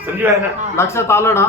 समझो है ना? लक्षात आलं ना?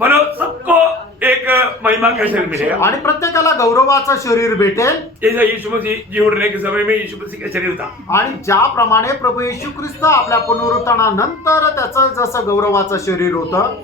मानो सबको एक महिमा का शरीर मिलेगा। आणि प्रत्येकाला गौरवाचं शरीर भेटेल। जैसा यीशु मसीह जी उठने के समय में यीशु मसीह का शरीर था, आणि ज्याप्रमाणे प्रभू येशू ख्रिस्त आपल्या पुनरुत्थानानंतर त्याचं जसं गौरवाचं शरीर होतं,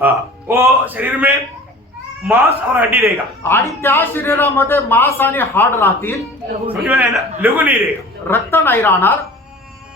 वो शरीर में मांस और हड्डी रहेगा। आणि त्या शरीरामध्ये मांस आणि हाड राहतील। समझो है ना? लघु नहीं रहेगा। रक्त नाही राहणार।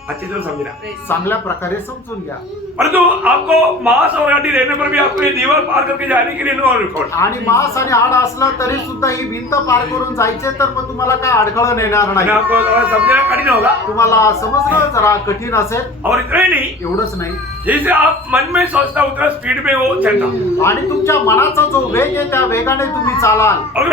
अच्छी तरह समझना। चांगल्या प्रकारे समजून घ्या। परंतु आपको मांस और हड्डी रहने पर भी आपको ये दीवार पार करके जाने के लिए नो रिकॉर्ड। आणि मांस आणि हाड असला तरी सुद्धा ही भिंत पार करून जायचे तर मग तुम्हाला काय अडखळण येणार नाही। आपको थोड़ा समझना कठिन होगा तुम्हाला समजणं जरा कठीण असेल। और इतना ही नहीं, एवढंच नाही, जैसे आप मन में सोचता उतना स्पीड में वो चलता। आणि तुमच्या मनाचा जो वेग आहे त्या वेगाने तुम्ही चालाल। अगर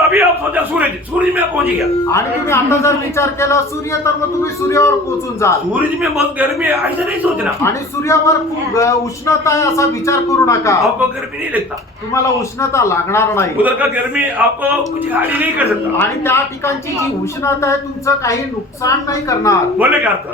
अभी आप सोचा सूरज में आप पहुंच गया, आणि तुम्ही आता जर विचार केला सूर्य तर मग तुम्ही सूर्यावर पोहोचून जाल। सूरज में बहुत गर्मी है ऐसा नहीं सोचना। आणि सूर्यावर खूप उष्णता आहे असा विचार करू नका। आपको गर्मी नहीं लगता, तुम्हाला उष्णता लागणार नाही। उधर का गर्मी आपको कुछ हानि नहीं कर सकता। आणि त्या ठिकाणची जी उष्णता आहे तुमचं काही नुकसान नाही करणार। बोले क्या अर्थ?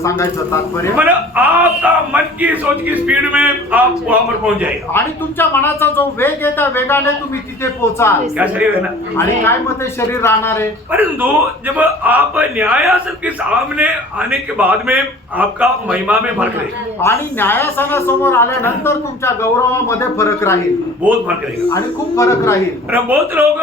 सांगायचं तात्पर्य मतलब आपका मन की सोच की स्पीड में आप वहां पर पहुंच जाएगा। आणि तुमच्या मनाचा जो वेग आहे त्या वेगाने तुम्ही तिथे पोहोचाल। क्या शरीर है ना? आणि काय मध्ये शरीर राहणार आहे? परंतु जब आप न्यायासन के सामने आने के बाद में आपका महिमा में फर्क रहेगा। आणि न्यायासनासमोर आल्यानंतर तुमच्या गौरवामध्ये फरक राहील। बहुत फर्क रहेगा। आणि खूप फरक राहील। बहुत लोग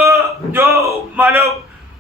जो मानो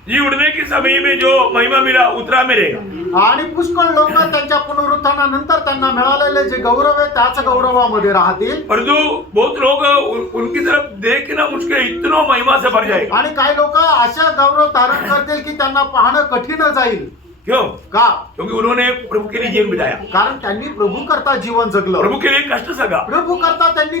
जी उड़ने के समय में जो महिमा मिला उतरा में रहेगा। आणि पुष्कळ लोक त्यांच्या पुनरुत्थानानंतर त्यांना मिळालेले जे गौरव आहे त्याच गौरवामध्ये राहतील. परंतु बहुत लोग उनकी तरफ देखना मुश्किल, इतना महिमा से भर जाएगा। आणि काही लोक अशा गौरव धारण करतील की त्यांना पाहणं कठीण जाईल. क्यों? का? क्योंकि उन्होंने प्रभु के लिए जीवन बिताया, कारण त्यांनी प्रभू करता जीवन जगलं, प्रभु के लिए कष्ट सगा, प्रभू करता त्यांनी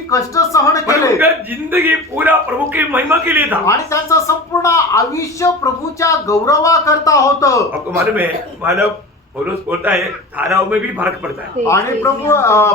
कष्ट सहन पर केले उनका जिंदगी पूरा प्रभु की महिमा के लिए था। आणि त्यांचं संपूर्ण आयुष्य प्रभूच्या गौरवा करता होतं. आपको मालूम है, मानव पौलुस बोलता है ताराओं में भी फर्क पड़ता है। आणि प्रभू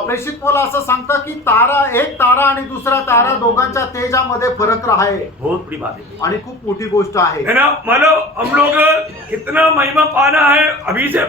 प्रेषित पौल असं सांगतात की एक तारा आणि दुसरा तारा दोघांच्या तेजामध्ये फरक आहे. बहुत बड़ी बात है, आणि खूप मोठी गोष्ट आहे. है ना? मानो हम लोग कितना महिमा पाना है अभी से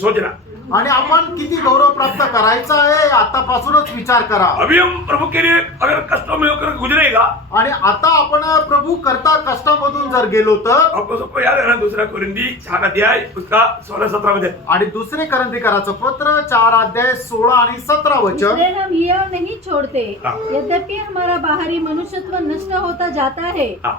सोचना। आणि आपण किती गौरव प्राप्त करायचा आहे आतापासूनच विचार करा. अभी हम प्रभु के लिए अगर कष्टों में होकर गुजरेगा, आणि आता आपण प्रभू करता कष्टामधून जर गेलो तर, आपको सबको याद है ना, दूसरा कुरिन्दी 4 अध्याय उसका 16-17 में। आणि दुसरे करंथीकराचं पत्र 4 अध्याय 16 आणि 17 वचन. इसलिए हम यह नहीं छोड़ते, हाँ। यद्यपि हमारा बाहरी मनुष्यत्व नष्ट होता जाता है, हाँ।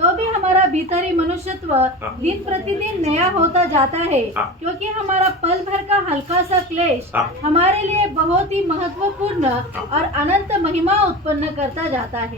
तो भी हमारा भीतरी मनुष्यत्व दिन प्रतिदिन नया होता जाता है, हाँ। क्योंकि हमारा पल भर का हल्का सा क्लेश हाँ। हमारे लिए बहुत ही महत्वपूर्ण और अनंत महिमा उत्पन्न करता जाता है.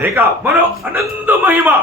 देखा, मानो अनंत महिमा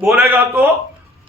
बोलेगा तो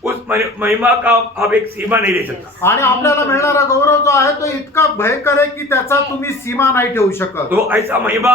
उस महिमा का आप एक सीमा नहीं ले सकता। आणि आपल्याला मिळणारा गौरव जो आहे तो इतका भयंकर आहे की त्याचा तुम्ही सीमा नाही ठेवू शकत. तो ऐसा महिमा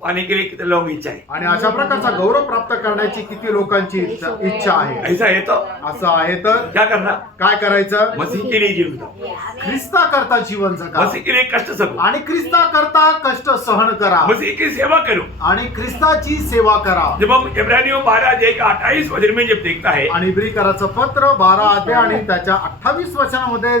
पाने के लिए कितने लोगों की इच्छा है? आणि अशा प्रकारचा गौरव प्राप्त करण्याची किती लोकांची इच्छा आहे. ऐसा है तो असं आहे तर क्या करना? काय करायचं? मसीह के लिए जीवन बिताओ, ख्रिस्ता करता जीवन जगा मसीह के लिए कष्ट सहो, आणि ख्रिस्ता करता कष्ट सहन करा मसीह की सेवा करो। आणि ख्रिस्ताची सेवा करा. जब हम इब्रानियों 12 अध्याय का 28 वचन में जब देखता है, आणि इब्रीकराचं पत्र 12 अध्याय आणि त्याच्या 28 वचनामध्ये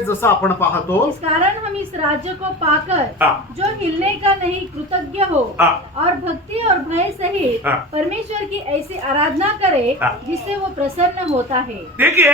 जसं आपण पाहतो, इस कारण हम इस राज्य को पाकर हाँ। जो हिलने का नहीं कृतज्ञ हो हाँ। और भक्ति और भय सहित हाँ। परमेश्वर की ऐसी आराधना करे हाँ। जिससे वो प्रसन्न होता है. देखिए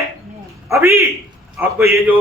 अभी आपको ये जो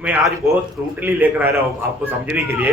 मैं आज बहुत रूटली लेकर आ रहा हूँ आपको समझने के लिए,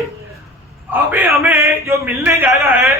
अभी हमें जो मिलने जा रहा है,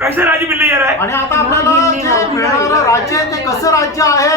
कैसे राज्य मिलने जा रहा है? आणि आता आपल्याला जे मिळणारं राज्य आहे ते कसं राज्य आहे?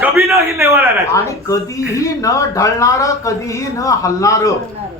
कभी ना हिलने वाला राज्य, आणि कधीही न ढळणारं, कधीही न हलणारं.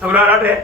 सबला राट है।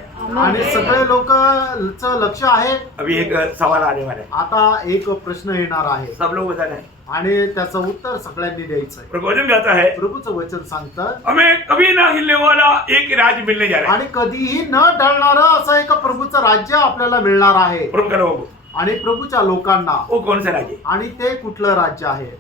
आणि सगळे लोकांचं लक्ष आहे. अभी एक सवाल आने वाला है, आता एक प्रश्न येणार आहे सब लोग बताना है, आणि त्याचं उत्तर सगळ्यांनी द्यायचं आहे. प्रवचन गाता है, प्रभूचं वचन सांगतं हमें कभी ना हिलने वाला एक राज्य मिलने जा रहा है। आणि कधीही न ढळणारं असं एक प्रभूचं राज्य आपल्याला मिळणार आहे. प्रभु का लोगों को, आणि प्रभूच्या लोकांना. वो कौन सा राज्य? आणि ते कुठलं राज्य आहे?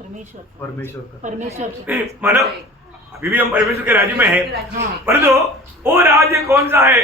परमेश्वर परमेश्वर. नहीं, मानो अभी भी हम परमेश्वर के राज्य में हैं, परंतु वो राज्य कौन सा है?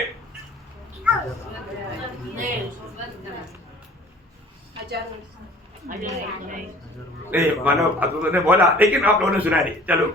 नहीं मानो अब तो तुमने बोला, लेकिन आप लोगों ने सुना नहीं। चलो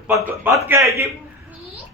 बात क्या है कि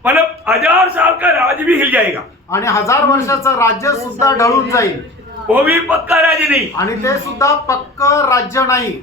मतलब 1000 साल का राज्य भी हिल जाएगा, आणि 1000 वर्षाचं राज्य सुद्धा ढळून जाईल, वो भी पक्का राज्य नहीं। आणि ते सुद्धा पक्क राज्य नाही.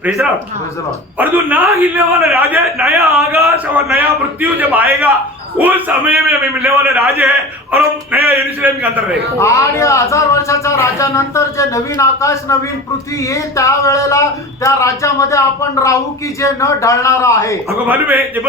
Praise the Lord। Praise the Lord. परंतु ना हिलने वाला राज्य, नया आकाश और नया मृत्यु जब आएगा उस समय में हमें मिलने वाला राज्य है, और हम नया यरूशलेम के अंदर रहेगा। आणि 1000 वर्षाच्या राज्यानंतर जे नवीन आकाश नवीन पृथ्वी येईल त्यावेळेला त्या राज्यामध्ये आपण राहू की जे न ढळणार आहे. आपको मालूम है जब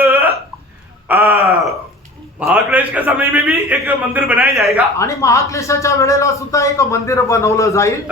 महाक्लेश के समय में भी एक मंदिर बनाया जाएगा, आणि महाक्लेशाच्या वेळेला सुद्धा एक मंदिर बनवलं जाईल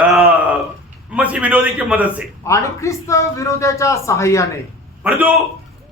मसीह विरोधी की मदद से, आणि ख्रिस्त विरोधाच्या सहाय्याने. परंतु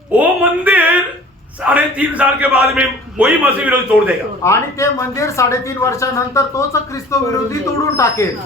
वो मंदिर 3.5 साल के बाद में वही मसीह विरोधी तोड़ देगा, आणि ते मंदिर 3.5 वर्षानंतर तोच ख्रिस्त विरोधी तोडून टाकेल.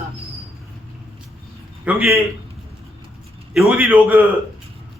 क्योंकि यहूदी लोग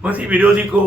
मसीह विरोधी को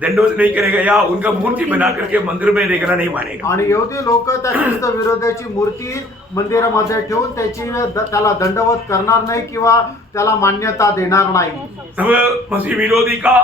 दंडोत नहीं करेगा या उनका मूर्ति बना करके मंदिर में रहना नहीं मानेगा। आणि यहूदी लोक त्या ख्रिस्त विरोधाची मूर्ती मंदिरामध्ये ठेवून त्याला दंडवत करणार नाही किंवा त्याला मान्यता देणार नाही. तब मसीह विरोधी का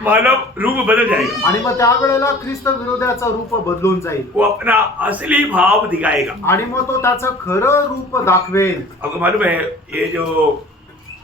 मानव रूप बदल जाएगा, आणि मग त्यावेळेला ख्रिस्त विरोधाचं रूप बदलून जाईल, वो अपना असली भाव दिखाएगा। आणि मग तो त्याचं खरं रूप दाखवेल. आपको मालूम है ये जो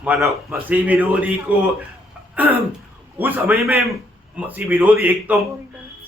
मानव मसीह विरोधी को उस समय में मसीह विरोधी एकदम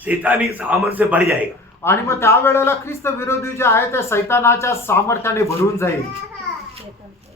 शैतानी सामर्थ्य से भर जाएगा, आणि मग त्यावेळेला ख्रिस्त विरोधी जे आहे ते सैतानाच्या सामर्थ्याने भरून जाईल.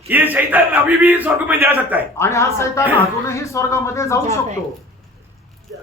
ये शैतान अभी भी स्वर्ग में जा सकता है, आणि हा सैतान अजूनही स्वर्गामध्ये जाऊ शकतो.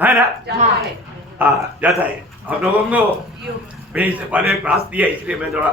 है ना? जाता है. हाँ जाता है. हम लोगों को You. मैं इससे पहले क्लास दिया इसलिए मैं थोड़ा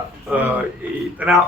इतना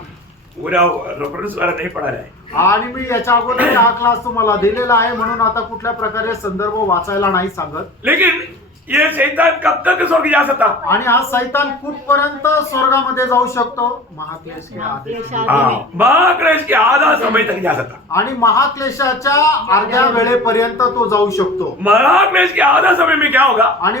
पूरा रेफरेंस वाला नहीं पढ़ा रहा है. आणि मी याच्या अगोदर हा क्लास तुम्हाला दिलेला आहे म्हणून आता कुठल्या प्रकारे संदर्भ वाचायला नाही सांगत. लेकिन ये शैतान कब तक स्वर्ग जा सकता? आणि हा सैतान कुठपर्यंत स्वर्गामध्ये जाऊ शकतो? महाक्लेश के आदेश. हाँ, महाक्लेश के आधा समय तक जा सकता. आणि महाक्लेशाच्या अर्ध्या वेळेपर्यंत तो जाऊ शकतो. महाक्लेश के आधा समय में क्या होगा? आणि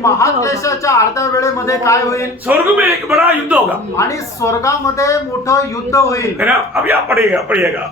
महाक्लेशाच्या अर्ध्या वेळेमध्ये काय होईल? स्वर्ग में एक बड़ा युद्ध होगा. आणि स्वर्गामध्ये मोठं युद्ध होईल. है ना? अभी आप पढ़िएगा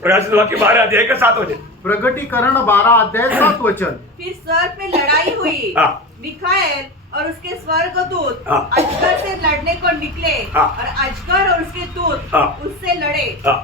प्रकाशित वाक्य 12 अध्याय का 7 वचन. प्रगटीकरण 12 अध्याय 7 वचन. फिर स्वर्ग में लड़ाई हुई. हाँ. मिखाएल और उसके स्वर्गदूत हाँ. अजगर से लड़ने को निकले. हाँ. और अजगर और उसके दूत हाँ. उससे लड़े, हाँ,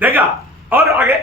देखा? और आगे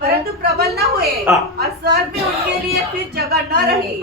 परंतु प्रबल न हुए. हाँ. और स्वर्ग में उनके लिए फिर जगह न रही.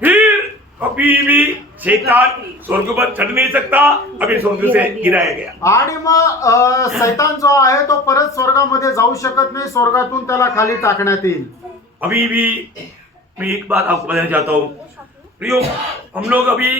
फिर कभी भी शैतान स्वर्ग पर चढ़ नहीं सकता. अभी स्वर्ग से गिराया गया. आणि मग सैतान जो आहे तो परत स्वर्गामध्ये जाऊ शकत नाही. स्वर्गातून त्याला खाली टाकण्यात येईल. अभी भी मैं एक बात आपको बताना चाहता हूँ प्रियो, हम लोग अभी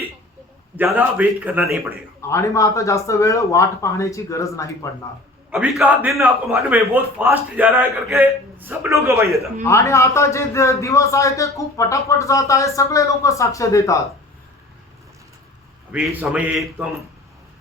ज्यादा वेट करना नहीं पड़ेगा. आणि मग आता जास्त वेळ वाट पाहण्याची गरज नाही पडणार. अभी का दिन आपको मालूम है बहुत फास्ट जा रहा है करके सब लोग गवाही देतात. आणि आता जे दिवस आहे ते खूप पटापट जात आहे. सगळे लोक साक्ष देतात. अभी समय एकदम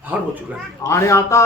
पार हो चुका है. आणि आता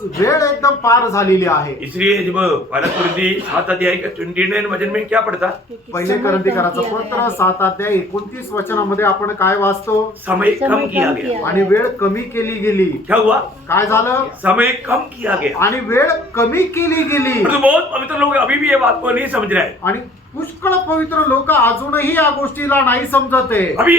वेळ एकदम पार झालेली आहे. इसलिए जब पहला कुरिन्थी 7 अध्याय का 29 वचन में क्या पढ़ता? पहिले करंथीकराचं पत्र 7 अध्याय 29 वचनामध्ये आपण काय वाचतो? समय कम किया गया. आणि वेळ कमी केली गेली. क्या हुआ? काय झालं? समय कम किया गया. आणि वेळ कमी केली गेली. तो बहुत पवित्र लोग अभी भी ये बात को नहीं समझ रहे हैं. आणि पुष्कळ पवित्र लोक अजूनही या गोष्टीला नाही समजत आहे. अभी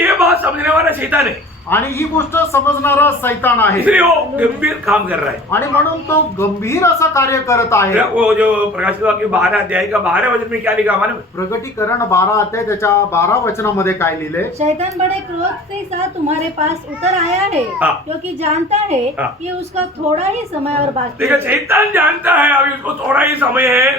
ये बात समझने वाला शैतान है. आणि ही गोष्ट समजणारा सैतान आहे. इसलिए वो गंभीर काम कर रहा है. आणि म्हणून तो गंभीर असं कार्य करत आहे. वो जो प्रकाशित वाक्य 12 अध्याय का 12 वचन में क्या लिखा मालूम है? प्रगटीकरण 12 अध्याय त्याच्या 12 वचनामध्ये काय लिहिले? शैतान बड़े क्रोध के साथ तुम्हारे पास उतर आया है. हाँ. क्योंकि जानता है हाँ. कि उसका थोड़ा ही समय और बाकी देखो है. शैतान जानता है अभी उसको थोड़ा ही समय है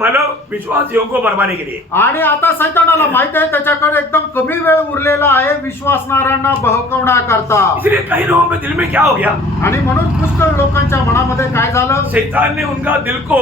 मतलब विश्वासियों को बरमाने के लिए. आणि आता सैतानाला माहित आहे त्याच्याकडे एकदम कमी वेळ उरलेला आहे विश्वासणाऱ्यांना बहकवण्याकरता. इसलिए कई लोगों के दिल में क्या हो गया? आणि म्हणून पुष्कळ लोकांच्या मनामध्ये काय झालं? शैतान ने उनका दिल को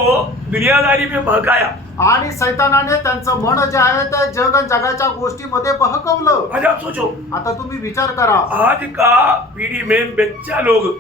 दुनियादारी में बहकाया. आणि सैतानाने त्यांचं मन जे आहे ते जगाच्या गोष्टीमध्ये बहकवलं. आज आप सोचो, आता तुम्ही विचार करा. आज का पीढ़ी में बच्चा लोग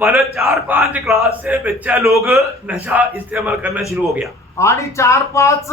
मतलब 4-5 क्लास से बच्चा लोग नशा इस्तेमाल करना शुरू हो गया. आणि 4-5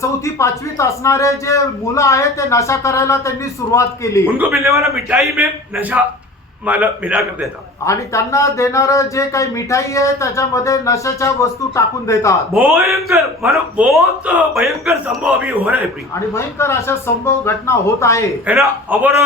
चौथी 5वीत असणारे जे मुलं आहेत ते नशा करायला त्यांनी सुरुवात केली. उनको मिलने वाला मिठाई में नशा मतलब मिला कर देता. आणि त्यांना देणारं जे काही मिठाई आहे त्याच्यामध्ये नशाच्या वस्तू टाकून देतात. भयंकर मतलब बहुत भयंकर संभव अभी हो रहा है प्रिय. आणि भयंकर अशा संभव घटना होत आहे. है ना? और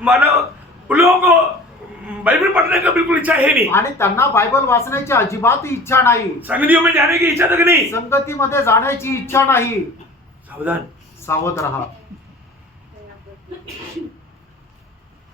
मतलब उन लोगों को बाइबल पढ़ने का बिल्कुल इच्छा है नहीं. आणि त्यांना बायबल वाचण्याची अजिबात इच्छा नाही. संगतियों में जाने की इच्छा तक नहीं. संगतीमध्ये जाण्याची इच्छा नाही. सावधान. सावध राहा.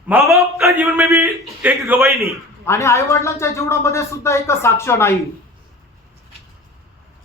माँ बाप का जीवन में भी एक गवाही नहीं. आणि आई वडिलांच्या जीवनामध्ये सुद्धा एक साक्ष नाही.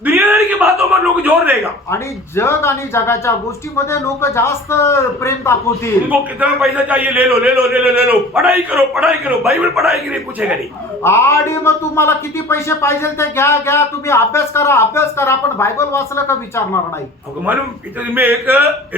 दुनियादारी की बातों पर लोग जोर देगा. आणि जग आणि जगाच्या गोष्टीमध्ये लोक जास्त प्रेम दाखवतील. उनको कितना पैसा चाहिए ले लो ले लो ले लो ले लो. पढ़ाई करो बाइबल पढ़ाई की नहीं पूछेगा नहीं. आणि मग तुम्हाला किती पैसे पाहिजे ते घ्या तुम्ही अभ्यास करा पण बायबल वाचलं का विचारणार नाही. आपको मालूम पिछले में एक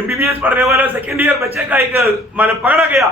MBBS पढ़ने वाला 2nd ईयर बच्चे का एक मतलब पकड़ा गया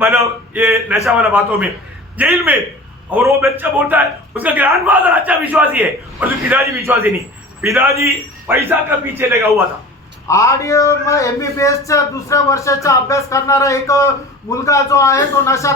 मतलब ये नशा वाला बातों में जेल में. और वो बच्चा बोलता है उसका ग्रैंडफादर अच्छा विश्वासी है और पिताजी विश्वासी नहीं. पिताजी पैसा का पीछे लगा हुआ था. आणि मग MBBSच्या दुसऱ्या वर्षाचा अभ्यास करणारा एक मुलगा जो आहे तो नशा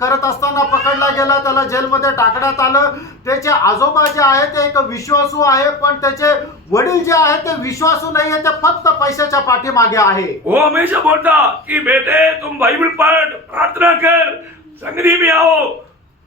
करत असताना पकडला गेला. त्याला जेलमध्ये टाकण्यात आलं. त्याचे आजोबा जे आहे ते एक विश्वासू आहे पण त्याचे वडील जे आहे ते विश्वासू नाही आहे. ते फक्त पैशाच्या पाठीमागे आहे. वो हमेशा बोलता कि बेटे तुम बाइबल पढ़ प्रार्थना कर संगति में आओ.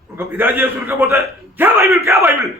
उनका पिताजी सुनकर बोलता है क्या बाइबल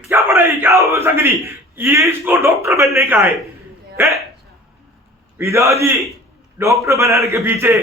क्या पढ़ाई क्या संगति, ये इसको डॉक्टर बनने का है? पिताजी डॉक्टर बनाने के पीछे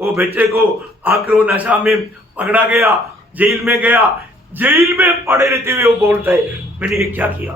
वो बच्चे को आकर वो नशा में पकड़ा गया. जेल में गया. जेल में पड़े रहते हुए वो बोलता है मैंने ये क्या किया.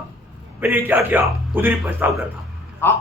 मैंने क्या किया उधर ही पछताव करता।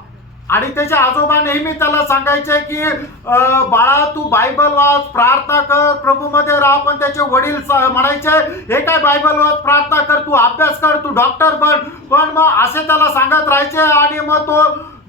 आणि त्याचे आजोबा नेहमी त्याला सांगायचे की बाळा तू बायबल वाच, प्रार्थना कर, प्रभूमध्ये राहा. पण त्याचे वडील म्हणायचे हे काय बायबल वाच, प्रार्थना कर, तू अभ्यास कर, तू डॉक्टर बन. पण मग असे त्याला सांगत राहायचे आणि मग तो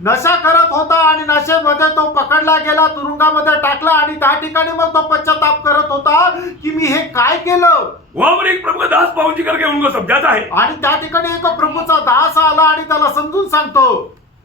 नशा करत होता आणि नशेमध्ये तो पकडला गेला, तुरुंगामध्ये टाकला आणि त्या ठिकाणी मग तो पश्चाताप करत होता की मी हे काय केलं. वहां पर एक प्रभु का दास पहुंच करके उनको समझाता है आणि त्या ठिकाणी एक प्रभूचा दास आला आणि त्याला समजून सांगतो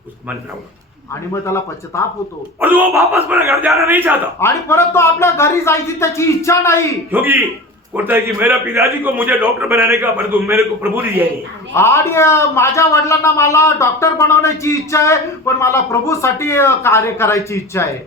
उसको मन खराब हुआ आणि मग त्याला पश्चाताप होतो और वो वापस अपने घर जाना नहीं चाहता, आणि परत तो आपल्या घरी जायची त्याची इच्छा नाही. क्योंकि बोलता है कि मेरा पिताजी को मुझे डॉक्टर बनाने का, परंतु मेरे को प्रभु ने दिया नहीं. आणि माझ्या वडिलांना मला डॉक्टर बनवण्याची इच्छा आहे, पण मला प्रभूसाठी कार्य करायची इच्छा आहे.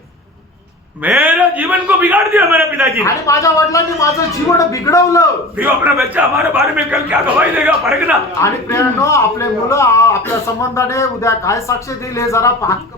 मेरा जीवन को बिगाड़ दिया मेरे पिताजी ने. आणि माझ्या वडिलांनी माझं जीवन बिघडवलं. फिर अपना बच्चा हमारे बारे में कल क्या गवाही देगा परखना. आणि प्रियांनो आपले मुलं आपल्या संबंधाने उद्या काय साक्ष देईल हे जरा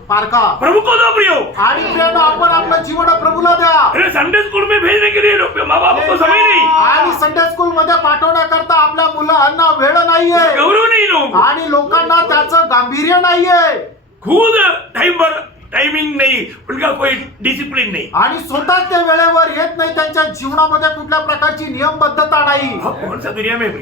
पारखा. प्रभु को दो प्रियो. आणि प्रियांनो आपण आपलं जीवन प्रभूला द्या. अरे संडे स्कूल में भेजने के लिए लोग माँ बाप को समय नहीं, आणि संडे स्कूल मध्ये पाठवण्याकरता आपल्या मुलांना वेळ नाहीये गौरव नहीं लोग, आणि लोकांना त्याचं गांभीर्य नाहीये. खुद टाइम पर टाइमिंग नहीं, उनका कोई डिसिप्लिन नहीं. आणि स्वतः ते वेळेवर येत नाही, त्यांच्या जीवनामध्ये कुठल्या प्रकारची नियमबद्धता नाही. हम कौन सा दुनिया में भी,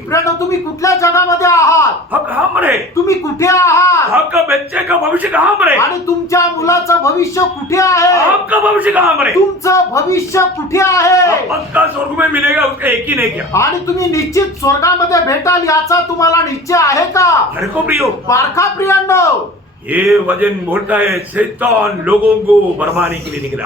प्रियांनो तुम्ही कुठल्या जगामध्ये आहात, हम कहाँ मरे, तुम्ही कुठे आहात, आपका बच्चे का भविष्य कहाँ मरे, आणि तुमच्या मुलाचं भविष्य कुठे आहे, आपका भविष्य कहाँ मरे. तुमचं भविष्य कुठे आहे. पक्का स्वर्ग में मिलेगा उसका एक ही नहीं क्या. आणि तुम्ही निश्चित स्वर्गामध्ये भेटाल याचा तुम्हाला निश्चय आहे का. हर को प्रियो, बारका प्रियांनो ये वचन बोलता है शैतान लोगों को बरमाने के लिए निकला.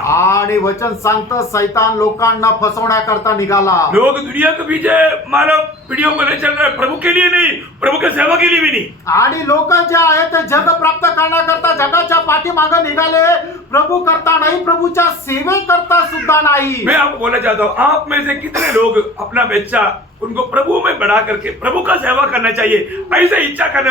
आणि वचन सांगतं सैतान लोकांना फसवण्याकरता निघाला. लोग दुनिया के पीछे मानव पीढ़ियों को नहीं चल रहे, प्रभु के लिए नहीं, प्रभु के सेवा के लिए भी नहीं. आणि लोक जे आहेत ते जग प्राप्त करण्याकरता जगाच्या पाठीमागे निघाले, प्रभु करता नाही, प्रभुच्या सेवेकरता सुद्धा नाही. मैं आपको बोलना चाहता हूँ, आप में से कितने लोग अपना बच्चा उनको प्रभु में बढ़ा करके प्रभु का सेवा करना चाहिए, ऐसे इच्छा करने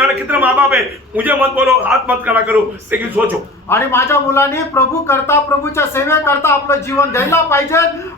वाले कितने माँ बाप है. मुझे मत बोलो, हाथ मत करा करो, लेकिन सोचो. आणि माझ्या मुलांनी प्रभू करता प्रभूच्या सेवेकरता आपलं जीवन द्यायला पाहिजे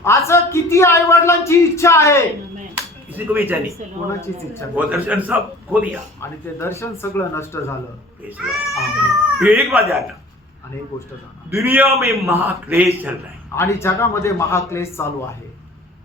असं किती आई वडिलांची इच्छा आहे. किसी को भी इच्छा नहीं. कोणाचीच इच्छा वो नाही. दर्शन सब खो दिया. आणि ते दर्शन सगळं नष्ट झालं. आमीन. ये एक बात जानना, आणि एक गोष्ट जाणा, दुनिया में महाक्लेश चल रहा है आणि जगामध्ये महाक्लेश चालू आहे.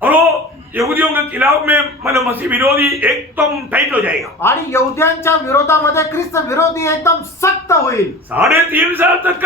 और वो यहूदियों के खिलाफ में मन मसीह विरोधी एकदम टाइट हो जाएगा. आणि यहुद्यांच्या विरोधामध्ये ख्रिस्त विरोधी एकदम सक्त होईल. 3.5 साल तक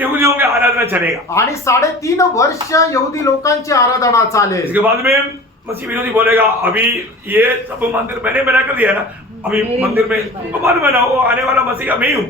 यहूदियों के आराधना चलेगा. आणि 3.5 वर्ष यहुदी लोकांची आराधना चालेल. इसके बाद में मसीह विरोधी बोलेगा अभी ये सब मंदिर मैंने बना कर दिया ना, अभी मंदिर में भगवान बना, वो आने वाला मसीह का मैं ही हूँ,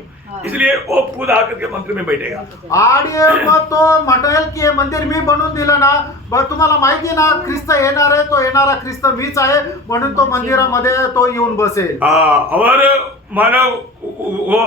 इसलिए वो खुद आकर के मंदिर में बैठेगा. आणि मग तो म्हणेल की हे मंदिर मी बनवून दिलं ना, तुम्हाला माहिती ना ख्रिस्त येणार आहे, तो येणारा ख्रिस्त मीच आहे, म्हणून तो मंदिरामध्ये तो येऊन बसेल. और मानव वो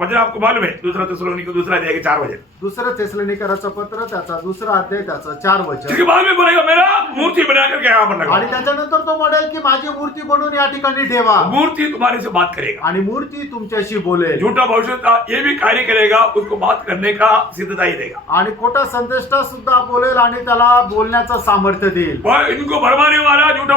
वचन आपको मालूम है, दूसरा थिस्सलुनीके 2 अध्याय के 4 वचन. दुसरं थिस्सलुनीकराचं पत्र त्याचा 2 अध्याय त्याचा 4 वचन. इसके बाद में बोलेगा मेरा मूर्ति बना करके यहाँ पर लगा. आणि त्याच्यानंतर तो म्हणेल की माझी मूर्ती बनवून या ठिकाणी ठेवा. मूर्ति तुम्हारे से बात करेगा. आणि मूर्ती तुमच्याशी बोलेल. झूठा भविष्यता ये भी कार्य करेगा, उसको बात करने का सिद्धता ही देगा. आणि खोटा संदेष्टा सुद्धा बोलेल आणि त्याला बोलण्याचं सामर्थ्य देईल. वह इनको भरमाने वाला झूठा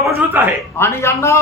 भविष्यता है. आणि यांना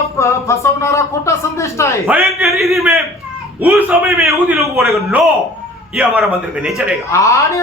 फसवणारा खोटा संदेष्टा आहे. भयंकर रीति में उस समय में यहूदी लोग बोलेगा नो, ये हमारा मंदिर में नहीं चलेगा. आणि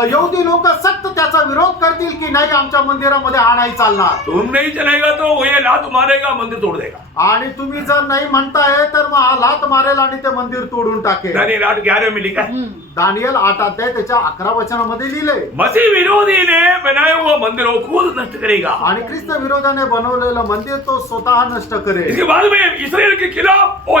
यहुदी लोक सक्त त्याचा विरोध करतील की नाही आमच्या मंदिरामध्ये हा नाही चालणार. तुम नहीं चलेगा तो वो ये लात मारेगा, मंदिर तोड़ देगा. आणि तुम्ही जर नाही म्हणताय तर मग हा लात मारेल आणि ते मंदिर तोडून टाकेल. दानिएल 8:11 में लिखा है. दानिएल 8 अध्याय त्याच्या 11 वचनामध्ये लिहिले. मसीह विरोधी ने बनाया हुआ मंदिर वो खुद नष्ट करेगा. आणि ख्रिस्त विरोधाने बनवलेलं मंदिर तो स्वतः नष्ट करेल. इसके बाद में इस्राएल के खिलाफ वो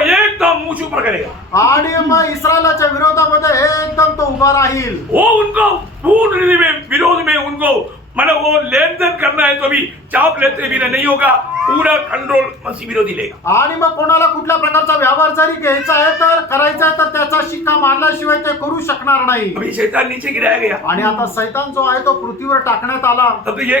एकदम मुंह ऊपर करेगा. आणि मग इस्रायलाच्या विरोधामध्ये एकदम तो उभा राहील. वो उनको पूर्ण रीति में विरोध में उनको मतलब वो लेन देन करना है तो भी चाप लेते बिना नहीं होगा, पूरा कंट्रोल मसीह विरोधी लेगा. आणि मग कोणाला कुठल्या प्रकारचा व्यवहार जरी घ्यायचा आहे तर करायचा आहे तर त्याचा शिक्का मारल्याशिवाय ते करू शकणार नाही. अभी शैतान नीचे गिराया गया. आणि आता सैतान जो आहे तो पृथ्वीवर टाकण्यात आला. तब तो ये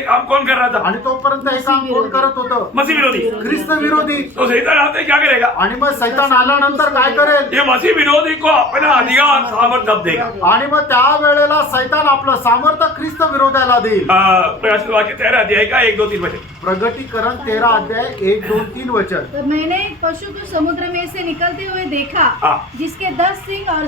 काम कौन कर रहा था? आणि तोपर्यंत हे काम कोण करत होतं? मसीह विरोधी. ख्रिस्त विरोधी. तो शैतान आते क्या करेगा? आणि मग सैतान आल्यानंतर काय करेल? ये मसीह विरोधी को अपना अधिकार सामर्थ्य दब देगा. आणि मग त्या वेळेला सैतान आपलं सामर्थ्य ख्रिस्त विरोधाला देईल. प्रकाशित वाक्य 13 अध्याय का 1, 2, 3 वचन. प्रगटीकरण 13 अध्याय 1, 2, 3 वचन। तो मैंने एक पशु को समुद्र में से निकलते हुए देखा, हाँ। जिसके 10 सिंग और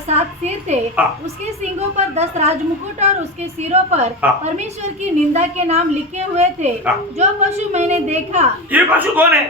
7 सिर थे। हाँ। उसके सिंगों पर 10 राजमुकुट और उसके सिरों पर हाँ। परमेश्वर की निंदा के नाम लिखे हुए थे। हाँ। जो पशु मैंने देखा, ये पशु कौन है?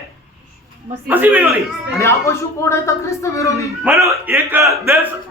मसीह विरोधी। आणि हा पशु कोण आहे? तर ख्रिस्त विरोधी। मानो एक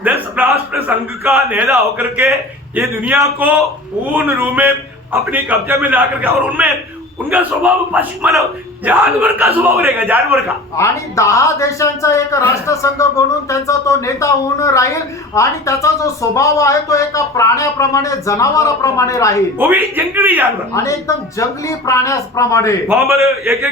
10 राष्ट्र संघ का नेता होकर के ये दुनिया को पूर्ण रूप में अपने कब्जे में ला करके, और उनमें उनका स्वभाव पशु मानो जानवर का स्वभाव रहेगा, जानवर का। आणि 10 देशांचा एक राष्ट्रसंघ बनून त्यांचा तो नेता होऊन राहील आणि त्याचा जो स्वभाव आहे तो एका प्राण्याप्रमाणे, जनावराप्रमाणे राहील, वो भी जंगली जानवर। आणि एकदम जंगली प्राण्याप्रमाणे। वहां पर एक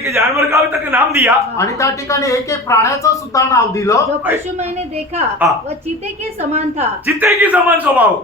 जानवर का तक नाम दिया, आणि त्या ठिकाणी एक प्राण्याचं सुद्धा नाव दिलं। जो पशु मैंने देखा हाँ। वह चीते के समान था। चित्ते के समान स्वभाव,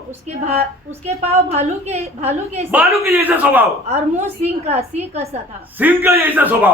उसके पाँव भालू के बालू के जैसा स्वभाव, और मुंह सिंह सा था। सिंह का जैसा स्वभाव।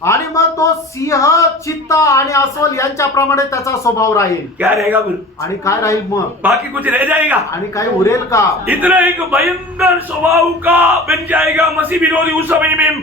आणि मग तो सिंह, चित्ता आणि अस्वल यांच्याप्रमाणे त्याचा स्वभाव राहील। क्या रहेगा फिर? आणि काय राहील मग? बाकी कुछ रह जाएगा? आणि काय उरेल का? इतना एक भयंकर स्वभाव का बन जाएगा मसीह विरोधी उस समय में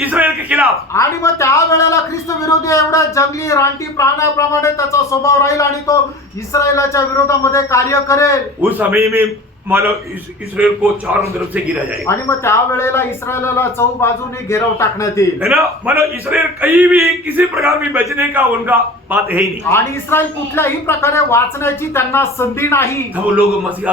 इस्राएल के खिलाफ। आणि मग त्या वेळेला ख्रिस्त विरोधी एवढ्या जंगली रानटी प्राण्याप्रमाणे त्याचा स्वभाव राहील आणि तो इस्रायलाच्या विरोधामध्ये कार्य करेल। उस समय में इस्राएल को चारों तरफ से गिरा जाएगा। आणि मग त्या वेळेला इस्रायलाला चौबाजूने घेराव टाकण्यात येईल। है ना? इस्राएल कहीं भी किसी प्रकार भी बचने का उनका बात है ही नहीं। आणि इस्रायल कुठल्याही प्रकारे वाचण्याची त्यांना संधी नाही। वो लोग मसीहा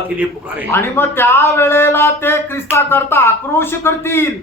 के लिए पुकारे। आणि मग त्या वेळेला ते ख्रिस्ता करता आक्रोश करतील।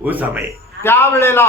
उस समय त्या वेळेला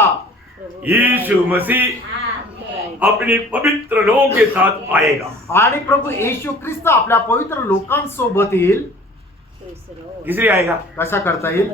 यीशु मसीह अपने पवित्र लोगों के साथ आएगा। आणि प्रभू येशू ख्रिस्त आपल्या पवित्र लोकांसोबत येईल। इसलिए आएगा कशा करता येईल?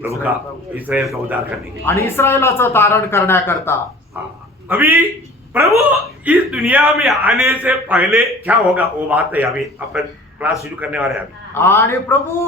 प्रभु का, इस्राएल का उद्धार करने के लिए। आणि इस्रायलाचं तारण करण्याकरता। हाँ। अभी प्रभु इस दुनिया में आने से पहले क्या होगा वो बात है, अभी अपन क्लास शुरू करने वाले हैं अभी। आणि प्रभू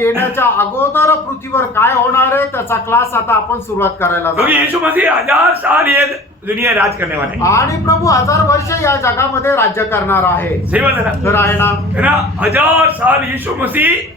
येण्याच्या अगोदर पृथ्वीवर काय होणार आहे त्याचा क्लास आता आपण सुरुवात करायला क्योंकि जाणार। यीशु मसीह 1000 साल ये दुनिया राज करने वाले हैं। आणि प्रभू 1000 वर्ष या जगामध्ये राज्य करणार आहे। सही बात है ना? तर आहे ना? है ना? 1000 साल यीशु मसीह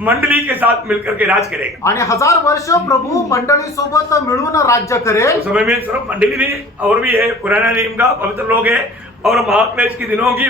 मंडली के साथ मिलकर के राज करेगा। आणि 1000 वर्ष प्रभु मंडळी सोबत मिळून राज्य करेल। उस समय में सिर्फ मंडली नहीं, और भी है, पुराना नियम का पवित्र लोग है, और महाक्लेश के दिनों की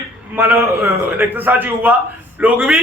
रक्तसाक्षी हुआ लोग भी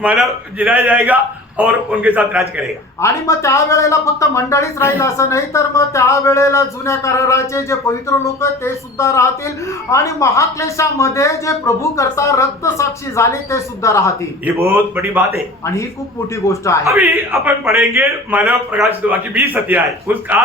जिलाया जाएगा और उनके साथ राज करेगा। आणि मग त्या वेळेला फक्त मंडळीच राहील असं नाही, तर मग त्या वेळेला जुन्या कराराचे जे पवित्र लोक ते सुद्धा राहतील आणि महाक्लेशामध्ये जे प्रभू करता रक्तसाक्षी झाले ते सुद्धा राहतील। ये बहुत बड़ी बात है आणि ही खूप मोठी गोष्ट आहे। अभी अपन पढ़ेंगे मानव प्रकाशित वाक्य 20 अध्याय, उसका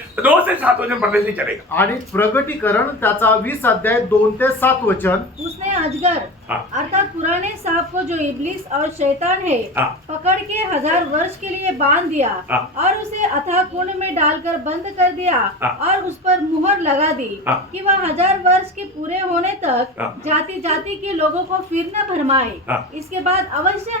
2 से 7 वचन पढ़ने से चलेगा। आणि प्रगटीकरण त्याचा 20 अध्याय 2 ते 7 वचन। उसने अजगर हाँ। अर्थात पुराने सांप को जो इब्लिस और शैतान है हाँ। पकड़ के 1000 वर्ष के लिए बांध दिया हाँ। और उसे अथाह कुंड में डालकर बंद कर दिया हाँ। और उस पर मुहर लगा दी हाँ। कि वह 1000 वर्ष के पूरे होने तक हाँ। जाति जाति के लोगों को फिर न भरमाए। हाँ। इसके बाद अवश्य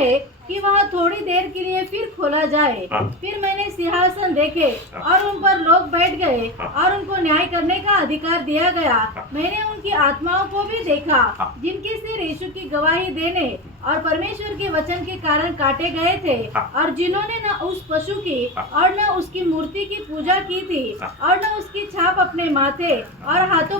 है कि वह थोड़ी देर के लिए फिर खोला जाए। हाँ। फिर मैंने सिंहासन देखे हाँ। और उन पर लोग बैठ गए हाँ। और उनको न्याय करने का अधिकार दिया गया। मैंने उनकी आत्माओं को भी देखा हाँ। जिनके सिर यीशु की गवाही देने और परमेश्वर के वचन के कारण काटे गए थे हाँ। और जिन्होंने न उस पशु की हाँ। और न उसकी मूर्ति की पूजा की थी हाँ। और न उसकी छाप अपने माथे और हाथों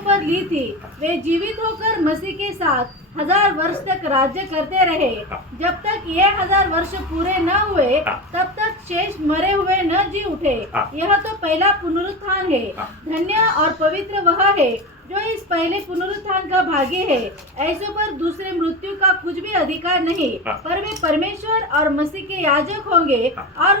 पर ली थी, वे जीवित होकर मसीह के साथ 1000 वर्ष तक राज्य करते रहे। जब तक ये 1000 वर्ष पूरे न हुए तब तक शेष मरे हुए न जी उठे। यह तो पहला पुनरुत्थान है। धन्य और पवित्र वह है जो इस पहले पुनरुत्थान का भागी है। ऐसों पर दूसरे मृत्यु का कुछ भी अधिकार नहीं, पर वे परमेश्वर और मसीह के याजक होंगे और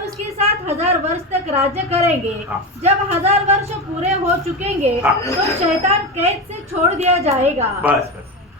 उसके साथ 1000 वर्ष तक राज्य करेंगे। जब 1000 वर्ष पूरे हो चुकेंगे तो शैतान कैद से छोड़ दिया जाएगा। बस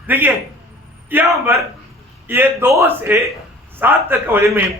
देखिए यहाँ पर ये 2 से 7 तक के वचन में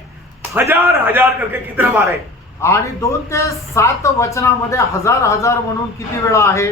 1000 करके कितना बार है? आणि 2 ते 7 वचनामध्ये 1000 म्हणून किती वेळा आहे?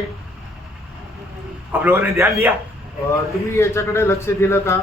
आप लोगों ने ध्यान दिया? तुम्ही याच्याकडे लक्ष दिलं का?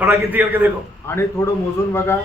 थोड़ा गिनती करके देखो। आणि थोडं मोजून बघा।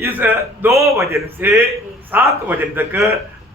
इस 2 वचन से 7 वचन तक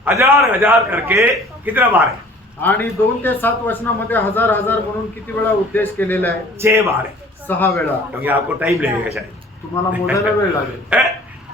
1000 करके कितना बार है? आणि 2 ते 7 वचनामध्ये 1000 म्हणून किती वेळा उद्देश केलेला आहे? 6 बार है, 6 वेळा। क्योंकि आपको टाइम लगेगा शायद। तुम्हाला मोजायला वेळ लागेल।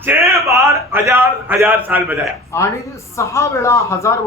6 बार हजार साल बताया। आणि 6 वेळा हजार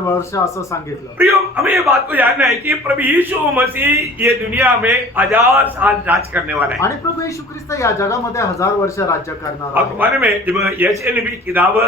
वर्ष असं सांगितलं. प्रियो, हमें ये बात को जानना है कि प्रभु यीशु मसीह ये दुनिया में 1000 साल राज करने वाला है। आणि प्रभू येशू ख्रिस्त या जगामध्ये 1000 वर्ष राज्य करणार आपको आहे. मालूम है जब यशायाह नबी की किताब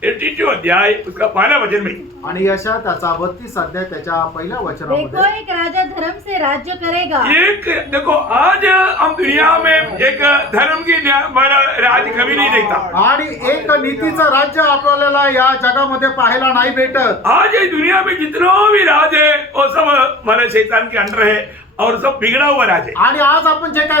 32 अध्याय उसका पहला वचन में आणि यशा त्याचा 32 अध्याय त्याच्या पहिल्या देखो वचनामध्ये एक राजा धर्म से राज्य करेगा. एक देखो आज हम दुनिया में एक धर्म की राज कभी नहीं देखता। आणि एक नीतीचं राज्य आपल्याला या जगामध्ये पाहायला नाही भेटत. आज ये दुनिया में जितना भी राज है वो सब हमारे शैतान के अंडर है और सब बिगड़ा हुआ राज है। आणि आज आपण जे काय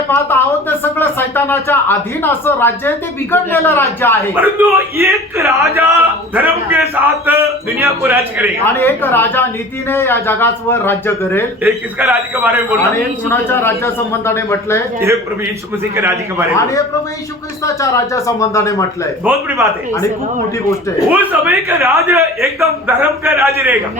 पाहत आहोत ते सगळं सैतानाच्या अधीन असं राज्य आहे, ते बिघडलेलं राज्य आहे. परंतु एक राजा धर्म के साथ दुनिया को राज करेगा। आणि एक राजा नीतीने या जगावर राज्य करेल. एक किसका राज्य के बारे में बोल रहा आणि है? एक कुणाच्या राज्या संबंधाने म्हटलंय? ये प्रभु यीशु मसीह के राज्य के बारे आणि में। हे प्रभू येशू ख्रिस्ताच्या राज्या संबंधाने म्हटलंय. बहुत बड़ी बात है। आणि खूप मोठी गोष्ट आहे. वो समय का राज एकदम धर्म का राज रहेगा।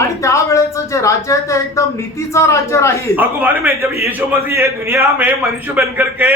आणि त्यावेळेचं जे राज्य आहे ते एकदम नीतीचं राज्य राहील. आपको मालूम है जब यीशु मसीह ये दुनिया में मनुष्य बनकर के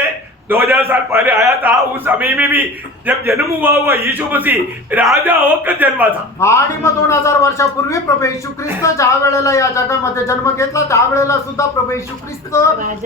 2000 साल पहले आया था, उस समय में भी जब जन्म हुआ यीशु मसीह राजा होकर जन्मा था। आणि मग 2000 वर्षापूर्वी प्रभू येशू ख्रिस्त ज्या वेळेला या जगामध्ये जन्म घेतला त्यावेळेला सुद्धा प्रभू येशू ख्रिस्त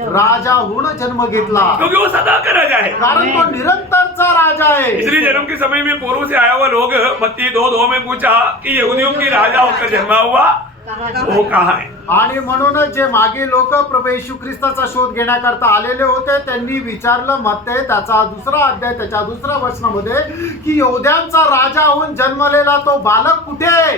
राजा होऊन जन्म घेतला. क्योंकि वो सदा का राजा है। कारण तो निरंतरचा राजा आहे. इसलिए जन्म के समय में पूर्व से आया हुआ लोग मत्ती 2:2 में पूछा कि यहूदियों की राजा होकर जन्मा हुआ वो कहाँ है? आणि म्हणूनच जे मागे लोक प्रभू येशू ख्रिस्ताचा शोध घेण्याकरता आलेले होते त्यांनी विचारलं मत्ते त्याचा 2 अध्याय त्याच्या 2 वचनामध्ये की यहूद्यांचा राजा होऊन जन्मलेला तो बालक कुठे आहे?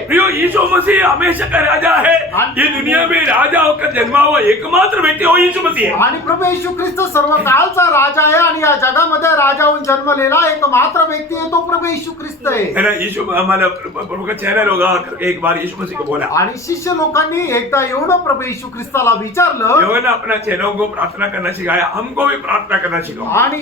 प्रियो, यीशु मसीह हमेशा का राजा है। ये दुनिया में राजा होकर जन्मा हुआ एकमात्र व्यक्ति वो यीशु मसीह है। आणि प्रभू येशू ख्रिस्त सर्व काळचा राजा आहे आणि या जगामध्ये राजा होऊन जन्मलेला एकमात्र व्यक्ती आहे तो प्रभू येशू ख्रिस्त आहे. है ना? यीशु हमारा प्रभु का चेहरा होगा करके एक बार यीशु मसीह को बोला। आणि शिष्य लोकांनी एकदा एवढं प्रभू येशू ख्रिस्ताला विचारलं योहान ने अपना चेलों को प्रार्थना करना सिखाया, हमको भी प्रार्थना करना सिखाओ। आणि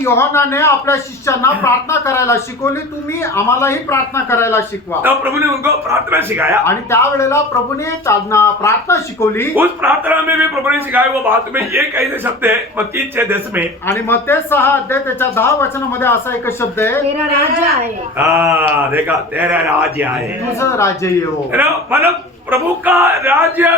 योहानाने आपल्या शिष्यांना प्रार्थना करायला शिकवली. तुम्ही आम्हालाही प्रार्थना करायला शिकवा. तब प्रभु ने उनको प्रार्थना सिखाया। आणि त्यावेळेला प्रभूने त्यांना प्रार्थना शिकवली. उस प्रार्थना में भी प्रभु ने सिखाया वो बात में एक ऐसे शब्द है मत्ती 6:10 में। आणि मत्ते 6 अध्याय त्याच्या 10 वचनामध्ये असा एक शब्द आहे, तेरा राज्य आहे. हाँ देखा, तेरा राज्य है। तुझं राज्य येवो. है ना? मतलब प्रभु का राज्य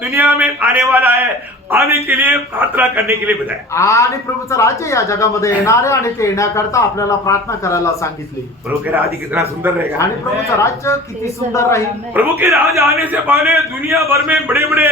दुनिया में आने वाला है, आने के लिए प्रार्थना करने के लिए बताया। आणि प्रभूचं राज्य या जगामध्ये येणार आहे आणि ते येण्याकरता आपल्याला प्रार्थना करायला सांगितली. प्रभु के राज्य कितना सुंदर रहेगा। आणि प्रभूचं राज्य किती सुंदर राहील. प्रभु के राज्य आने से पहले दुनिया भर में बड़े बड़े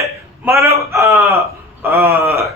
मानव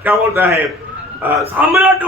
क्या बोलता है सम्राट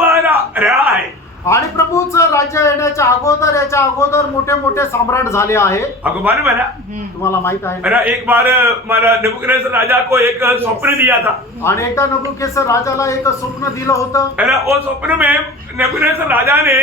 रहा है। आणि प्रभूचं राज्य येण्याच्या अगोदर याच्या अगोदर मोठे मोठे सम्राट झाले आहे. आपको मालूम है ना? तुम्हाला माहित आहे. है ना? एक बार मारा नेबुकदनेस्सर राजा को एक स्वप्न दिया था। आणि एकदा नबुकदनेस्सर राजाला एक स्वप्न दिलं होतं. है ना? वो स्वप्न में नेबुकदनेस्सर राजा ने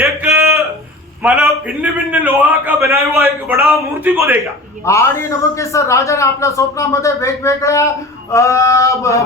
एक मतलब भिन्न भिन्न लोहा का बनाया हुआ एक बड़ा मूर्ति को देखा। आणि नबुकदनेस्सर राजाने आपल्या स्वप्नामध्ये वेगवेगळ्या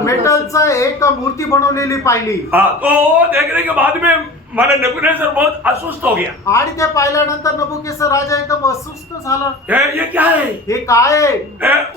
मेटलचं एक मूर्ति बनवलेली पाहिली. हाँ, तो देखने के बाद में मारा नेबुकदनेस्सर बहुत अस्वस्थ हो गया। आणि ते पाहिल्यानंतर नबुकदनेस्सर राजा एकदम अस्वस्थ झाला. ये क्या है? हे काय आहे?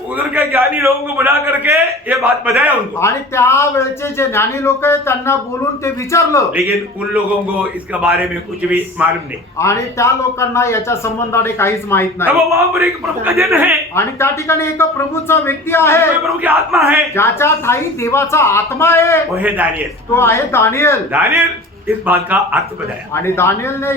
उधर के ज्ञानी लोगों को बुला करके ये बात बताया उनको। आणि त्यावेळेचे जे ज्ञानी लोक आहेत त्यांना बोलून ते विचारलं. लेकिन उन लोगों को इसके बारे में कुछ भी मालूम नहीं। आणि त्या लोकांना याच्या संबंधाने काहीच माहित अब नाही. वहां पर एक प्रभु का जन है, आणि त्या ठिकाणी एक प्रभूचा व्यक्ती आहे प्रभु की आत्मा है, ज्याच्या ठाई देवाचा आत्मा आहे. वो है दानियल। तो आहे दानियल. दानियल इस बात का अर्थ बताया आणि दानियलने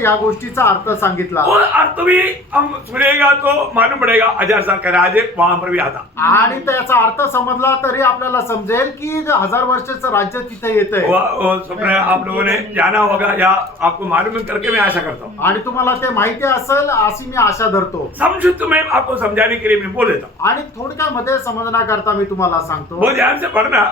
या गोष्टीचा अर्थ सांगितला. और अर्थ भी हम सुनेगा तो मालूम पड़ेगा 1000 साल का राज्य वहां पर भी आता। आणि त्याचा अर्थ समजला तरी आपल्याला समजेल की 1000 वर्षाचं राज्य तिथे येतंय. वो स्वप्न आप लोगों ने जाना होगा या आपको मालूम करके मैं आशा करता हूँ। आणि तुम्हाला ते माहिती असेल अशी मी आशा धरतो. संक्षिप्त में आपको समझाने के लिए मैं बोल देता हूँ। आणि थोडक्यामध्ये समजण्याकरता मी तुम्हाला सांगतो. बहुत ध्यान से पढ़ना।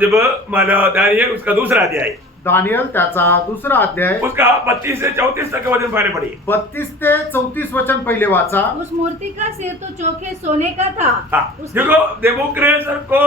जब माना दानियल उसका दूसरा अध्याय, दानियल त्याचा 2 अध्याय उसका 32 से 34 तक का वचन पहले पढ़िए। 32 ते 34 वचन पहिले वाचा. उस मूर्ति का सिर तो चोखे सोने का था. हाँ, उसकी- देखो नेबुकदनेस्सर को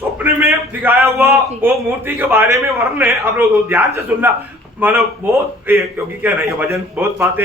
स्वप्न में दिखाया हुआ वो मूर्ति के बारे में वर्णन है। आप लोग ध्यान से सुनना, मतलब बहुत क्योंकि क्या नहीं वचन बहुत बातें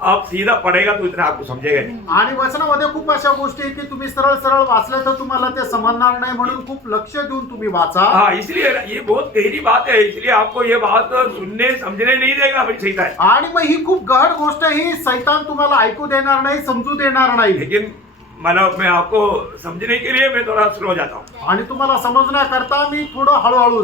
आप सीधा पढ़ेगा तो इतना आपको समझेगा नहीं। आणि वचनामध्ये खूप अशा गोष्टी आहेत की तुम्ही सरळ सरळ वाचल्या तर तुम्हाला ते समजणार नाही, म्हणून खूप लक्ष देऊन तुम्ही वाचा. हाँ, इसलिए ये बहुत गहरी बात है, इसलिए आपको ये बात सुनने समझने नहीं देगा फिर सही है। आणि मग ही खूप गहन गोष्ट, ही सैतान तुम्हाला ऐकू देणार नाही, समजू देणार नाही. लेकिन मतलब मैं आपको समझने के लिए मैं थोड़ा स्लो जाता हूँ। आणि तुम्हाला समजण्याकरता मी थोडं हळूहळू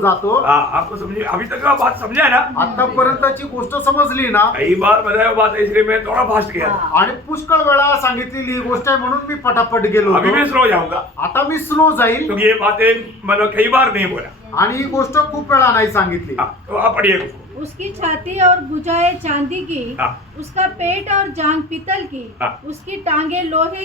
जातो. हाँ, आपको समझे, अभी तक का बात समझा है ना? आतापर्यंतची गोष्ट समजली ना. कई बार बताया बात है, इसलिए मैं थोड़ा फास्ट गया। आणि पुष्कळ वेळा सांगितलेली ही गोष्ट आहे म्हणून मी पटापट गेलो अभी मैं होतो. स्लो जाऊंगा आता मी स्लो जाईल. क्योंकि ये बातें मतलब कई बार नहीं बोला। आणि ही गोष्ट खूप वेळा नाही सांगितली. हाँ, तो आप पढ़िए। उसकी छाती और भुजाएं चांदी की, हाँ। उसका पेट और जांघ पीतल की, हाँ। उसकी टांगे लोहे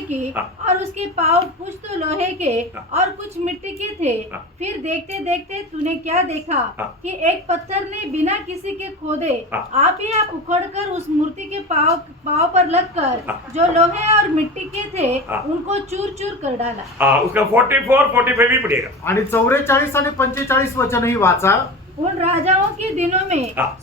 की, हाँ। और उसके पाँव कुछ तो लोहे के हाँ। और कुछ मिट्टी के थे। हाँ। फिर देखते देखते तूने क्या देखा हाँ। कि एक पत्थर ने बिना किसी के खोदे हाँ। आप ही आप उखड़कर उस मूर्ति के पाँव पर लगकर हाँ। जो लोहे और मिट्टी के थे हाँ। उनको चूर चूर कर डाला। हाँ, उसका 44, 45 भी पढ़िएगा। आणि 44 आणि 45 वचनही वाचा. उन राजाओं के दिनों में हाँ।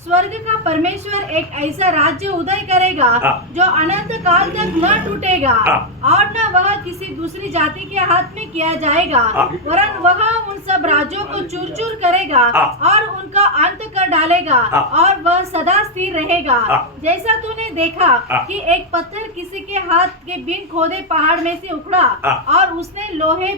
स्वर्ग का परमेश्वर एक ऐसा राज्य उदय करेगा हाँ। जो अनंत काल तक न टूटेगा हाँ। और न वह किसी दूसरी जाति के हाथ में किया जाएगा, हाँ। वरन वह उन सब राज्यों को चूर चूर करेगा हाँ। और उनका अंत कर डालेगा हाँ। और वह सदा स्थिर रहेगा। हाँ। जैसा तूने देखा हाँ। कि एक पत्थर किसी के हाथ के बिन खोदे पहाड़ में से उखड़ा हाँ। और उसने लोहे,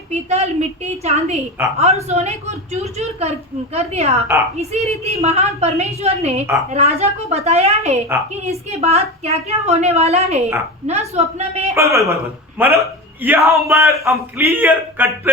पीतल, मिट्टी, चांदी हाँ। और सोने को चूर चूर कर दिया, हाँ। इसी रीति महान परमेश्वर ने हाँ। राजा को बताया है हाँ। कि इसके बाद क्या क्या होने वाला है। हाँ। न स्वप्न में बस मतलब यहाँ पर हम क्लियर कट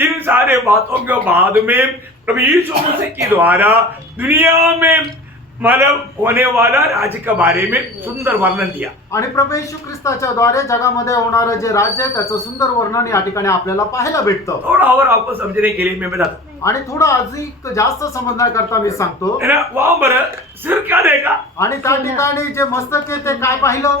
इन सारे बातों के बाद में प्रभु यीशु मसीह के द्वारा दुनिया में मतलब होने वाला राज्य के बारे में सुंदर वर्णन दिया। आणि प्रभू येशू ख्रिस्ताच्या द्वारे जगामध्ये होणारं जे राज्य आहे त्याचं सुंदर वर्णन या ठिकाणी आपल्याला पाहायला भेटतं. थोड़ा और आपको समझने के लिए मैं बताता हूँ, आणि थोडं अधिक जास्त समजण्याकरता मी सांगतो. है ना? वहाँ पर सिर क्या देखा? आणि त्या ठिकाणी जे मस्तक आहे ते काय पाहिलं?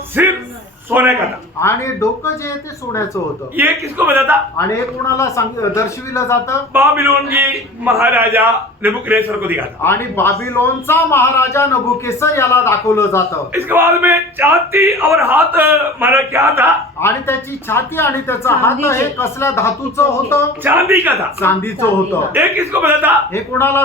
सिर सोने का था। आणि डोकं जे आहे ते सोन्याचं होतं. ये किसको बताता? आणि हे कोणाला दर्शविलं जातं? बाबिलोन की महाराजा नेबुकदनेस्सर को दिखाता। आणि बाबिलोनचा महाराजा नबुकेसर याला दाखवलं जातं. इसके बाद में छाती और हाथ माना क्या था? आणि त्याची छाती आणि त्याचा हात हे कसल्या धातूचं होतं? चांदी का था। चांदीचं होतं. ये किसको बताता? हे कोणाला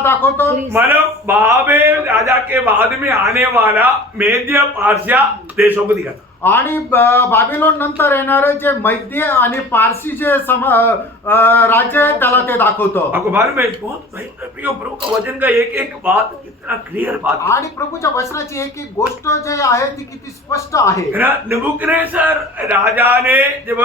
दाखवतं? मतलब बाबेल राजा के बाद में आने वाला मेद्य पारसिया देशों को दिखाता। आणि बाबिलोन नंतर येणारे जे मैद्य आणि पारसी जे राज्य आहे त्याला ते दाखवतं. आपको मालूम है बहुत भयंकर प्रिय प्रभु का वचन का एक एक बात कितना क्लियर बात है। आणि प्रभूच्या वचनाची एक एक गोष्ट जे आहे ती किती स्पष्ट आहे. है ना? नेबुकदनेस्सर राजा ने जब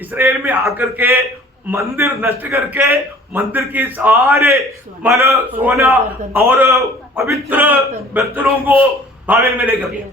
इस्राएल में आकर के मंदिर नष्ट करके मंदिर की सारे मतलब सोना और पवित्र बर्तनों को बाबेल में लेकर गया।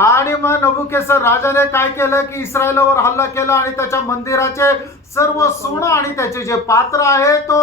आणि मग नबुकेसर राजाने काय केलं की इस्रायलवर हल्ला केला आणि त्याच्या मंदिराचे सर्व सोनं आणि त्याचे जे पात्र आहे तो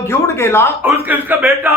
घेऊन गेला. और उसका बेटा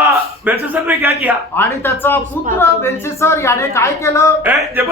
बेलशस्सर ने क्या किया? आणि त्याचा पुत्र बेलशस्सर याने काय केलं? जब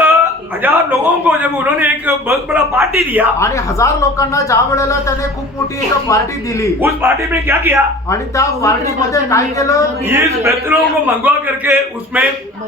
1000 लोगों को जब उन्होंने एक बहुत बड़ा पार्टी दिया, आणि 1000 लोकांना ज्या वेळेला त्याने खूप मोठी एक पार्टी दिली उस पार्टी में क्या किया? आणि त्या पार्टीमध्ये काय केलं? इस बर्तनों को मंगवा करके उसमें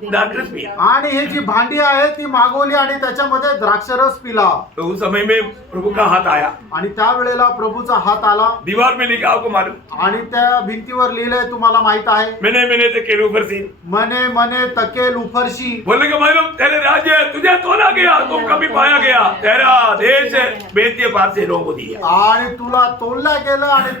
द्राक्षरस पिया। आणि हे जी भांडी आहे ती मागवली आणि त्याच्यामध्ये द्राक्षरस पिला. तो उस समय में प्रभु का हाथ आया, आणि त्या वेळेला प्रभूचा हात आला. दीवार में लिखा आपको मालूम? आणि त्या भिंतीवर लिहिलंय तुम्हाला माहित आहे. मैंने ते केलू फरसी मने मने तकेल उफरशी. बोलने का मालूम तेरे राज्य तुझे तोला गया, तुम कभी पाया गया, तेरा देश बेत्य पारसी लोगों को दिया। आणि तुला तोलल्या गेलं आणि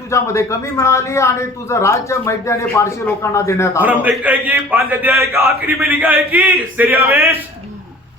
तुझ्यामध्ये कमी मिळाली आणि तुझं राज्य मैद्य आणि पारशी लोकांना देण्यात और हम आलं. देखते हैं कि 5 अध्याय का आखिरी में लिखा है कि दर्यावेश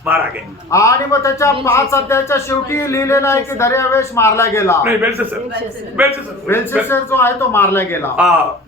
मारा गया। आणि मग त्याच्या 5 अध्यायाच्या शेवटी लिहिलेलं आहे की दर्यावेश मारला गेला. नहीं, बेलशस्सर बेलशस्सर जो आहे तो मारला गेला. हाँ,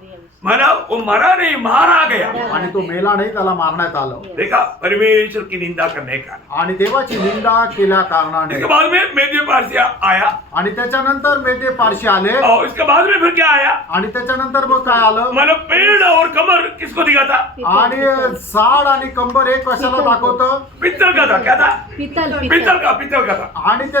मरा, वो मरा नहीं, मारा गया। आणि तो मेला नाही, त्याला मारण्यात आलं. देखा, परमेश्वर की निंदा करने का। आणि देवाची निंदा केल्या कारणाने. इसके बाद में मेद्य पारसिया आया, आणि त्याच्यानंतर मेदे पारशी आले. और इसके बाद में फिर क्या आया? आणि त्याच्यानंतर मग काय आलं? मतलब पेड़ और कमर किसको दिखा था? आणि साड आणि कंबर एक कशाला दाखवतं? पित्तल का था। क्या था? पीतल पित्तल का था। आणि ते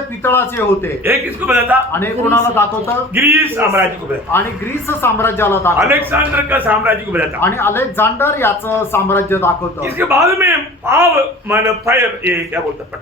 पितळाचे होते. एक किसको बताता? आणि कोणाला दाखवतं? ग्रीस साम्राज्य को बताता। आणि ग्रीस साम्राज्याला दाखवतं. अलेक्झांडर अलेक्जेंडर का साम्राज्य को बताता। आणि अलेक्झांडर याचं साम्राज्य दाखवतं. इसके बाद में पाव मतलब फायर, ये क्या बोलता पट,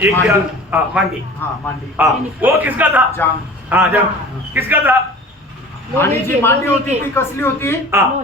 ये क्या, मांडी, मांडी. वो किसका था? जांग. जंग किसका था? आणि जी मांडी होती ती कसली होती?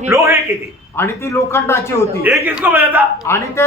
लोहे की थी. आणि ती लोखंडाची होती. ये किसको बताता? आणि ते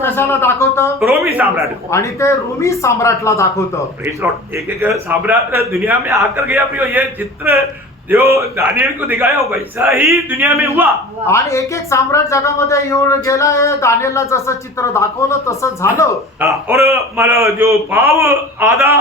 कशाला दाखवतं? रोमी सम्राट को. आणि ते रोमी सम्राटला दाखवतं. एक एक सम्राट दुनिया में आकर गया प्रियो, ये चित्र जो दानियल को दिखाया वैसा ही दुनिया में हुआ. आणि एक एक सम्राट जगामध्ये येऊन गेलाय. दानियलला जसं चित्र दाखवलं तसं झालं. और मानो जो पाव आधा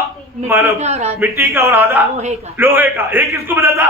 मानो मिट्टी का और आधा लोहे का, ये किसको बताता?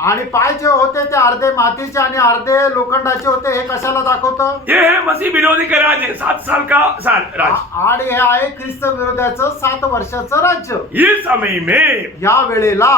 आणि पाय जे होते ते अर्धे मातीचे आणि अर्धे लोखंडाचे होते. हे कशाला दाखवतं? ये है मसीह विरोधी का राज, 7 साल का साल राज. आणि हे आहे ख्रिस्त विरोधाचं 7 वर्षाचं राज्य. इस समय में या वेळेला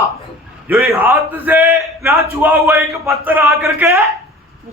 जो एक हाथ से ना छुआ हुआ एक पत्थर आकर के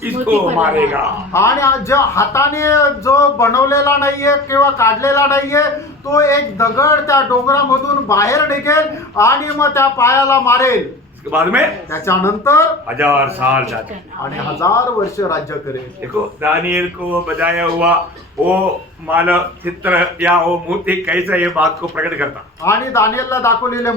इसको मारेगा. आणि जो हाताने जो बनवलेला नाहीये किंवा काढलेला नाहीये तो एक दगड त्या डोंगरामधून बाहेर निघेल आणि मग त्या पायाला मारेल. इसके बाद में त्याच्यानंतर 1000 साल राज्य. आणि 1000 वर्ष राज्य करेल. देखो दानियल को बताया हुआ वो मानव चित्र या वो मूर्ति कैसे ये बात को प्रकट करता. आणि दानियलला दाखवलेली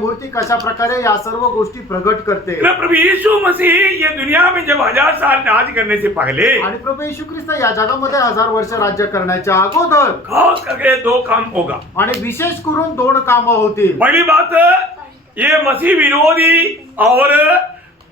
मूर्ती कशा प्रकारे या सर्व गोष्टी प्रगट करते. प्रभु यीशु मसीह ये दुनिया में जब 1000 साल राज करने से पहले आणि प्रभू येशू ख्रिस्त या जगामध्ये 1000 वर्ष राज्य करण्याच्या अगोदर खास करके 2 काम होगा. आणि विशेष करून 2 कामं होतील. पहली बात, ये मसीह विरोधी और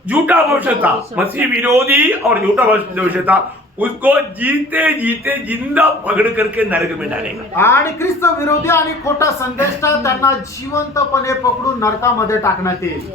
झूठा भविष्य था. मसीह विरोधी और झूठा भविष्य था, उसको जीते जीते जिंदा पकड़ करके नरक में डालेगा. आणि ख्रिस्त विरोधी आणि खोटा संदेष्टा त्यांना जिवंतपणे पकडून नरकामध्ये टाकण्यात येईल.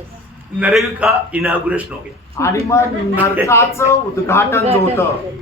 नरक का इनागुरेशन हो गया. आणि मग नरकाचं उद्घाटन जो होतं.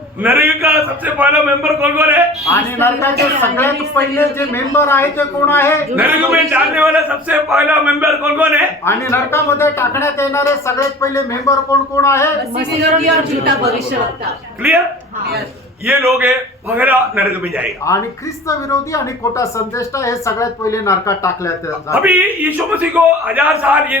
नरक का सबसे पहला मेंबर कौन कौन है? आणि नरकाचे सगळ्यात पहिले जे मेंबर आहे ते कोण आहे? नरक में डालने वाला सबसे पहला मेंबर कौन कौन है? आणि नरकामध्ये टाकण्यात येणारे सगळ्यात पहिले मेंबर कोण कोण आहे? मसीह विरोधी और झूठा भविष्यवक्ता. क्लियर? ये लोग है पहला नरक में जाएगा. आणि ख्रिस्त विरोधी आणि खोटा संदेष्टा हे सगळ्यात पहिले नरकात टाकल्यात जातात. अभी यीशु मसीह को 1000 साल ये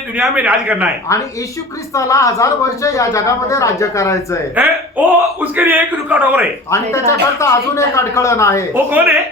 दुनिया में राज करना है. आणि येशू ख्रिस्ताला 1000 वर्ष या जगामध्ये राज्य करायचंय. वो उसके लिए एक रुकावट और है. आणि त्याच्याकरता अजून एक अडखळण आहे. वो कौन है?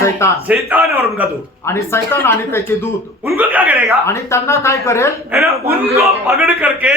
सैतान. शैतान और उनका दूत. आणि सैतान आणि त्याचे दूत. उनको क्या करेगा? आणि त्यांना काय करेल? है ना, उनको पकड़ करके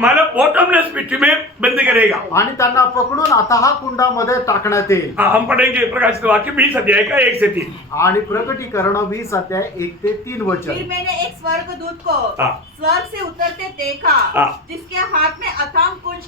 मतलब बॉटमलेस पिट में बंद करेगा. आणि त्यांना पकडून अथाह कुंडामध्ये टाकण्यात येईल. हम पढ़ेंगे प्रकाशित वाक्य 20 अध्याय का 1 से 3. आणि प्रकटीकरण 20 अध्याय 1 ते 3 वचन. फिर मैंने एक स्वर्गदूत को हाँ। स्वर्ग से उतरते देखा, हाँ। जिसके हाथ में अथांग कुंज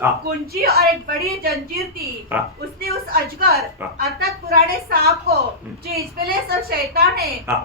हाँ। कुंजी और एक बड़ी जंजीर थी. हाँ। उसने उस अजगर हाँ। अर्थात पुराने सांप को जो इस्पेलेस और शैतान है हाँ।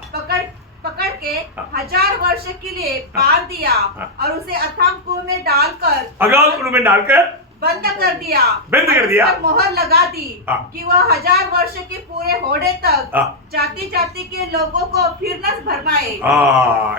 पकड़ के हाँ। 1000 वर्ष के लिए बांध दिया हाँ। और उसे अथांग कुएं में डालकर अगाउ कुंड में डालकर बंद कर दिया. बंद कर दिया। उस पर मोहर लगा दी हाँ। कि वह 1000 वर्ष के पूरे होने तक हाँ। जाति जाति के लोगों को फिर न भरमाए.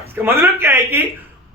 इसका मतलब क्या है कि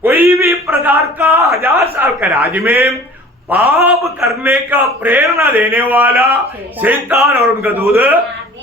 कोई भी प्रकार का 1000 साल का राज में पाप करने का प्रेरणा देने वाला शैतान और उनका दूत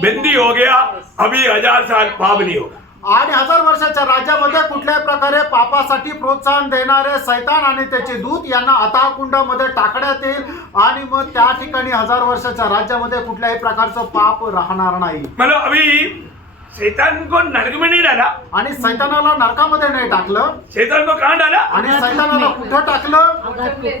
बंदी हो गया. अभी 1000 साल पाप नहीं होगा. आणि 1000 वर्षाच्या राज्यामध्ये कुठल्याही प्रकारे पापासाठी प्रोत्साहन देणारे सैतान आणि त्याचे दूत यांना अथाह कुंडामध्ये टाकण्यात येईल. आणि मग त्या ठिकाणी 1000 वर्षाच्या राज्यामध्ये कुठल्याही प्रकारचं पाप राहणार नाही. मतलब अभी शैतान को नरक में नहीं डाला. आणि सैतानाला नरकामध्ये नाही टाकलं. शैतान को कहाँ डाला? आणि सैतानाला कुठं टाकलं?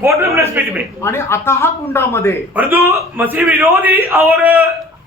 बॉटमलेस पिट में. आणि अथाह कुंडामध्ये. परंतु मसीह विरोधी और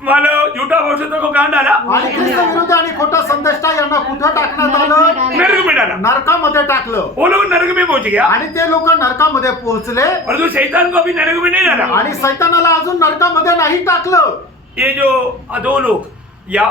मानव झूठा भविष्य को कहाँ डाला? आणि ख्रिस्त विरोधी आणि खोटा संदेष्टा यांना कुठं टाकण्यात आलं? नरक में डाला. नरकामध्ये टाकलं. वो लोग नरक में पहुंच गया. आणि ते लोक नरकामध्ये पोहोचले. परंतु शैतान को अभी नरक में नहीं डाला. आणि सैतानाला अजून नरकामध्ये नाही टाकलं. ये जो अधोलोक या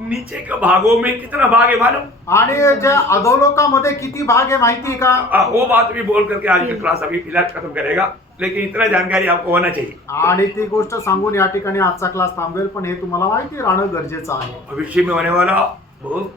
नीचे के भागों में कितना भाग है मालूम? आणि जे अधोलोकामध्ये किती भाग आहे माहिती का? वो बात भी बोल करके आज का क्लास अभी फिलहाल खत्म करेगा, लेकिन इतना जानकारी आपको होना चाहिए. आणि ती गोष्ट सांगून या ठिकाणी आजचा क्लास थांबवेल, पण हे तुम्हाला माहिती राहणं गरजेचं आहे. भविष्य में होने वाला बहुत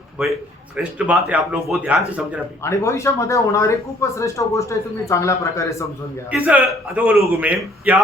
श्रेष्ठ बात है, आप लोग बहुत ध्यान से समझना. आणि भविष्यामध्ये होणारी खूप श्रेष्ठ गोष्ट आहे, तुम्ही चांगल्या प्रकारे समजून घ्या. इस अधोलोक में या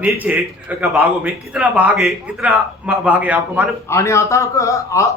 नीचे का भागों में कितना भाग है, कितना भाग है आपको मालूम? आणि आता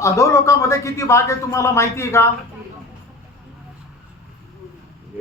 अधोलोकामध्ये किती भाग आहे तुम्हाला माहिती आहे का?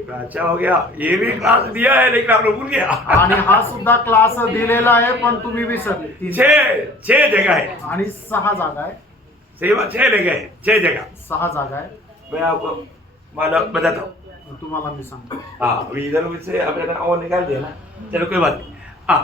मैंने कहा अच्छा हो गया, ये भी क्लास दिया है लेकिन आपने भूल गया। आणि हा सुद्धा क्लास दिलेला आहे पण तुम्ही विसरले. छह जगह है, आणि 6 जागा आहे. सेवा 6 जगह है, 6 जगह 6 जागा आहे. मैं आपको मतलब बताता हूँ। तुम्हाला मी सांगतो. हाँ अभी इधर से अपने और निकाल दिया ना, चलो कोई बात नहीं। हाँ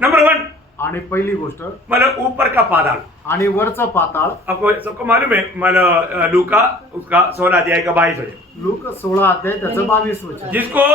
नंबर 1 आणि पहिली गोष्ट मतलब ऊपर का पाताल। आणि वरचं पाताळ. आपको सबको मालूम है मतलब लूका उसका 16 अध्याय का 22 वचन, लूक 16 अध्याय त्याचं 22 वचन. जिसको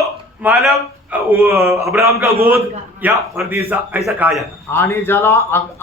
मतलब अब्राहम का गोद या परदेसा ऐसा कहा जाता। आणि ज्याला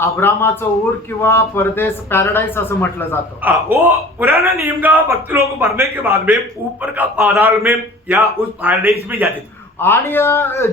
अब्रामाचं ऊर किंवा परदेश पॅराडाइस असं म्हटलं जातं. वो पुराना नियम का भक्त लोग मरने के बाद में ऊपर का पाताल में या उस पैराडाइस में जाते थे। आणि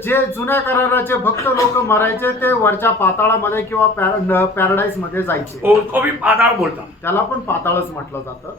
जे जुन्या कराराचे भक्त लोक मरायचे ते वरच्या पाताळामध्ये किंवा पॅराडाइस मध्ये जायचे. उसको भी पाताल बोलता, त्याला पण पाताळच म्हटलं जातं.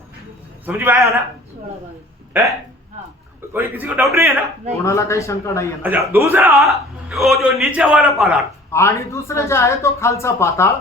समझ में आया ना? 16-22 है? हाँ कोई किसी को डाउट नहीं है ना? नहीं। कोणाला काही शंका नाहीये ना. अच्छा दूसरा वो जो नीचे वाला पाताल आणि दुसरं जे आहे तो खालचा पाताळ.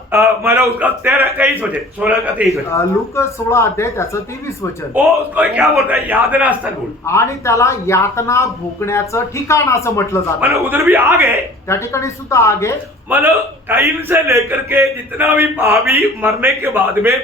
मतलब उसका 23 वचन, 16 का 23 वचन, लूक 16 अध्याय त्याचं 23 वचन. वो उसको क्या बोलता है? यातना स्थल बोल, आणि त्याला यातना भोगण्याचं ठिकाण असं म्हटलं जातं. मतलब उधर भी आ गए। त्या ठिकाणी सुद्धा आगे मतलब काइन से लेकर के जितना भी पापी मरने के बाद में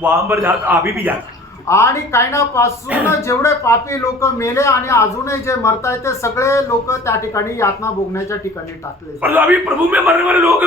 वहां पर जाता, अभी भी जाता। आणि कायनापासून जेवढे पापी लोक मेले आणि अजूनही जे मरतायत ते सगळे लोक त्या ठिकाणी यातना भोगण्याच्या ठिकाणी टाकले. पर अभी प्रभु में मरने वाले लोग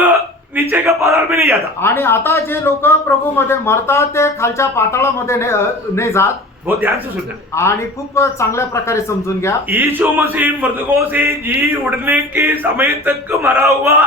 नीचे का पाताल में नहीं जाता। आणि आता जे लोक प्रभू मध्ये मरतात ते खालच्या पाताळामध्ये नाही जात. बहुत ध्यान से सुनना। आणि खूप चांगल्या प्रकारे समजून घ्या. यीशु मसीह मृतकों से जी उठने के समय तक मरा हुआ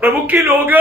प्रभु के लोग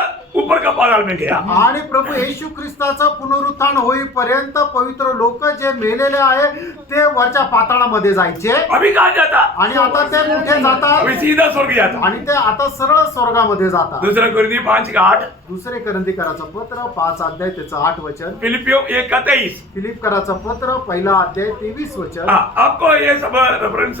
ऊपर का पाताल में गया। आणि प्रभू येशू ख्रिस्ताचं पुनरुत्थान होईपर्यंत पवित्र लोक जे मेलेले आहे ते वरच्या पाताळामध्ये जायचे. अभी कहा जाता? आणि आता ते कुठे जातात? अभी सीधा स्वर्ग जाता। आणि ते आता सरळ स्वर्गामध्ये जातात. दूसरा कुरिन्थी 5:8, दुसरे करंथीकराचं पत्र 5 अध्याय त्याचं 8 वचन. फिलिपियो 1:23। फिलिपकराचं पत्र 1 अध्याय 23 वचन. हाँ, आपको ये सब रेफरेंस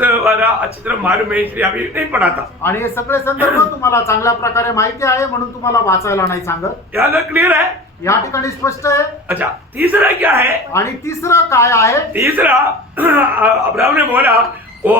वाला अच्छी तरह मालूम है इसलिए अभी नहीं पढ़ाता। आणि हे सगळे संदर्भ तुम्हाला चांगल्या प्रकारे माहिती आहे म्हणून तुम्हाला वाचायला नाही सांगत. यहाँ तक क्लियर है? या ठिकाणी स्पष्ट आहे. अच्छा तीसरा क्या है? आणि तिसरं काय आहे? तीसरा अब्राहम ने बोला, वो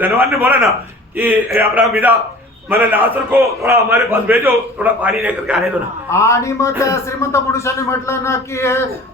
धनवान ने बोला ना कि अब्राहम पिता मैंने नासर को थोड़ा हमारे पास भेजो, थोड़ा पानी लेकर के आने दो ना। आणि मग त्या श्रीमंत मनुष्याने म्हटलं ना की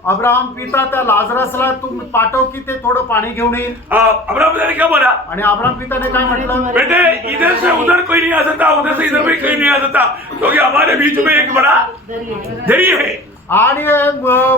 अब्राहम पिता त्या लाजरसला तुम्ही पाठव की ते थोडं पाणी घेऊन येईल. अब्राहम पिता ने क्या बोला? आणि अब्राहम पिताने काय म्हटलं? बेटे इधर से उधर कोई नहीं आ सकता, उधर से इधर भी कोई नहीं आ सकता, क्योंकि हमारे बीच में एक बड़ा दरी है। आणि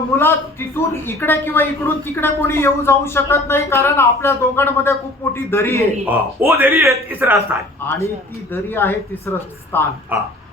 मुला तिथून इकडे किंवा इकडून तिकडे कोणी येऊ जाऊ शकत नाही कारण आपल्या दोघांमध्ये खूप मोठी दरी आहे. वो दरी है तीसरा स्थान। आणि ती दरी आहे तिसरं स्थान.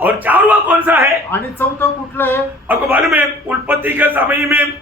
और चारवा कौन सा है? आणि चौथं कुठलं आहे? आपको मालूम है उत्पत्ति के समय में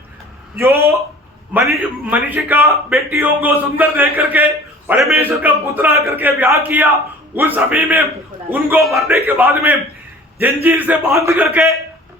जो मनुष्य का बेटियों को सुंदर देख करके परमेश्वर का पुत्र आकर के ब्याह किया, उस समय में उनको मरने के बाद में जंजीर से बांध करके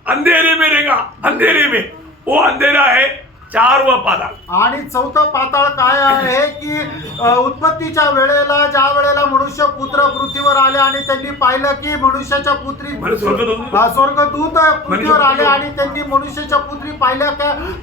अंधेरे में रहेगा। अंधेरे में वो अंधेरा है 4वां पाताळ. आणि चौथं पाताळ काय आहे की उत्पत्तीच्या वेळेला ज्या वेळेला मनुष्य पुत्र पृथ्वीवर आले आणि त्यांनी पाहिलं की मनुष्याच्या पुत्री स्वर्गदूत पृथ्वीवर आले आणि त्यांनी मनुष्याच्या पुत्री पाहिल्या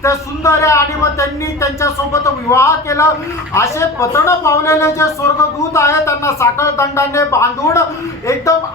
त्या सुंदर आहे आणि मग त्यांनी त्यांच्या सोबत विवाह केला. असे पतन पावलेले जे स्वर्गदूत आहे त्यांना साखळ दंडाने बांधून एकदम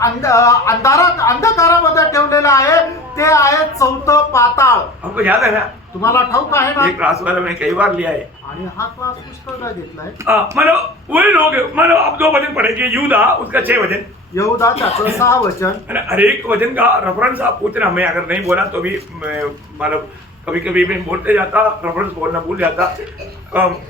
अंधकारामध्ये ठेवलेलं आहे. ते आहे चौथं पाताळ. हमको याद है ना? तुम्हाला ठाऊक आहे ना? एक क्लास वाला मैं कई बार लिया है. आणि हा क्लास पुस्तकाला घेतलाय. मतलब वही लोग मतलब अब 2 वचन पढ़ेंगे, यूदा उसका 6 वचन, यहूदा त्याचं 6 वचन. हर एक वचन का रेफरेंस आप पूछना, मैं अगर नहीं बोला तो भी मतलब कभी कभी मैं बोलते जाता, रेफरेंस बोलना भूल जाता।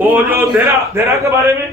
वो जो धेरा के बारे में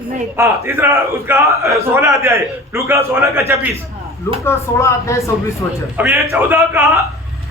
नहीं। हाँ तीसरा उसका 16 अध्याय, लूका 16 का 26, लूक 16 अध्याय 26 वचन. अब ये 14 का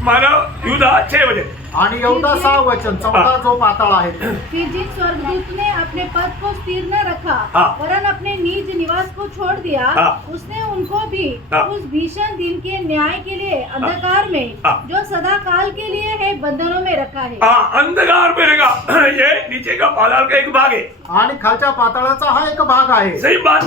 मानव यूदा 6 वचन आणि यहूदा 6 वचन. चौथा जो पाताळ आहे फिर जिन स्वर्गदूत ने अपने पद को स्थिर न रखा वरन अपने निज निवास को छोड़ दिया, उसने उनको भी उस भीषण दिन के न्याय के लिए अंधकार में जो सदा काल के लिए है बंधनों में रखा है. अंधकार में रहेगा. ये नीचे का पाताल का एक भाग है आणि खालच्या पाताळाचा हा एक भाग आहे. सही बात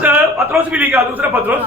पत्रोस भी लिखा, दूसरा पत्रोस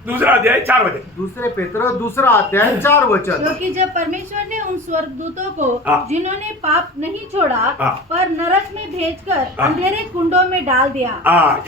दूसरा अध्याय 4 वचन। दुसरे पेत्र दूसरा अध्याय 4 वचन। क्योंकि जब परमेश्वर ने उन स्वर्गदूतों को हाँ। जिन्होंने पाप नहीं छोड़ा हाँ। पर नरक में भेजकर हाँ। अंधेरे कुंडों में डाल दिया।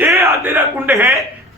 ये अंधेरा कुंड है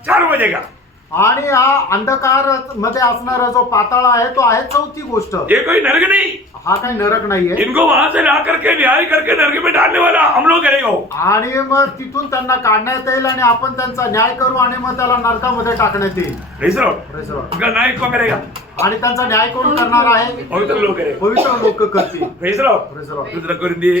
4 बजेगा। आणि हा अंधकार मध्ये असणारा जो पाताळ आहे तो आहे चौथी गोष्ट। ये कोई नरक नहीं, हा काही नरक नाहीये। इनको वहां से ला करके न्याय करके नरक में डालने वाला हम लोग करेगा वो। आणि मग तिथून त्यांना काढण्यात येईल आणि आपण त्यांचा न्याय करू आणि मग त्याला नरकामध्ये टाकण्यात येईल। Praise the Lord। Praise the Lord। उनका न्याय कौन करेगा? आणि त्यांचा न्याय कोण करणार आहे? पवित्र लोग करेगा। पवित्र लोक करतील। Praise the Lord। Praise the Lord। दूसरा कुरिन्दी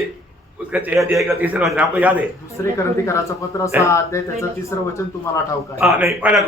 उसका 6 अध्याय का 3रा वचन आपको याद है? दुसरे करंथीकराचा पत्र 6 अध्याय त्याचं 3रं वचन तुम्हाला ठाऊक आहे। नहीं, पहला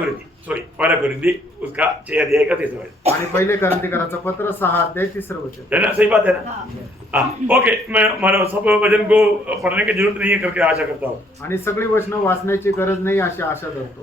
कुरिन्दी उसका 6 अध्याय का 3रा वचन। आणि पहिले करंथीकराचं पत्र 6 अध्याय 3रं वचन। है ना? सही बात है ना? हाँ। हाँ, ओके। मैं मानो सब वचन को पढ़ने की जरूरत नहीं है करके आशा करता हूँ। आणि सगळी वचनं वाचण्याची गरज नाही अशी आशा धरतो।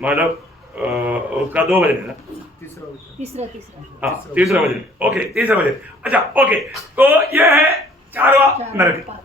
मतलब उसका 2 वचन है ना? 3रं वचन। तीसरा हाँ, 3रा वचन। ओके, 3रा वचन। अच्छा, ओके। तो ये है 4वां नरक।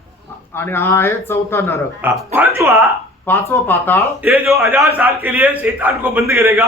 आणि हा आहे चौथा नरक। हाँ, 5वां 5वं पाताळ ये जो 1000 साल के लिए शैतान को बंद करेगा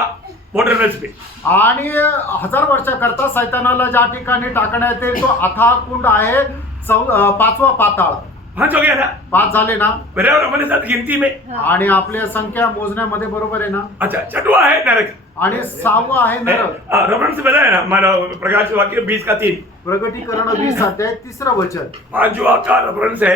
वॉटरवेल्स पे। आणि 1000 वर्षाकरता सैतानाला ज्या ठिकाणी टाकण्यात येईल तो अथाह कुंड आहे 5वा पाताळ। 5 हो गया ना? 5 झाले ना? बराबर हमारे साथ गिनती में। आणि आपल्या संख्या मोजण्यामध्ये बरोबर आहे ना? अच्छा, 6वां है नरक। आणि 6वां आहे नरक। रमन से बताया ना, मानो प्रकाश वाक्य 20 का 3। प्रगटीकरण 20 अध्याय 3रं वचन। 5वां का रेफरेंस है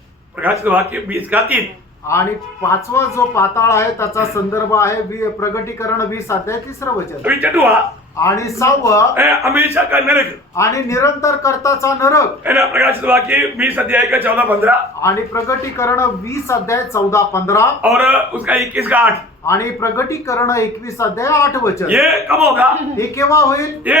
प्रकाश वाक्य 20 का 3। आणि 5वा जो पाताळ आहे त्याचा संदर्भ आहे प्रगटीकरण 20 अध्याय 3रं वचन। अभी 6वां आणि 6वं है हमेशा का नरक, आणि निरंतर करताचा नरक है ना? प्रकाश वाक्य 20 अध्याय का 14-15 आणि प्रगटीकरण 20 अध्याय 14-15 और उसका 21 का 8। आणि प्रगटीकरण 21 अध्याय 8 वचन। ये कब होगा? हे केव्हा होईल? ये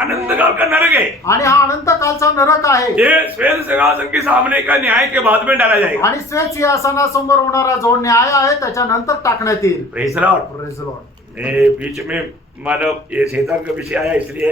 अनंत काल का नरक है। आणि हा अनंत कालचा नरक आहे। ये श्वेत सिंहासन के सामने का न्याय के बाद में डाला जाएगा। आणि श्वेत सिंहासनासमोर होणारा जो न्याय आहे त्याच्यानंतर टाकण्यात येईल। Praise the Lord. Praise the Lord. मैं बीच में मानव ये शैतान का विषय आया इसलिए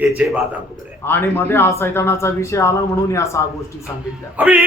ये 6 बात आपको बताया। आणि मध्ये हा सैतानाचा विषय आला म्हणून या 6 गोष्टी सांगितल्या। अभी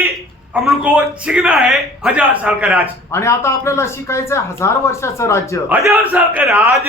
हम लोग को सीखना है 1000 साल का राज। आणि आता आपल्याला शिकायचं 1000 वर्षाचं राज्य। 1000 साल का राज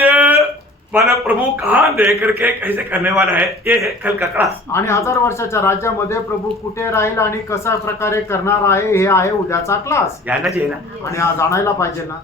मानव प्रभु कहाँ रह करके कैसे करने वाला है, ये है कल का क्लास। आणि 1000 वर्षाच्या राज्यामध्ये प्रभू कुठे राहील आणि कशा प्रकारे करणार आहे हे आहे उद्याचा क्लास। जानना चाहिए ना? आणि हा जाणायला पाहिजे ना?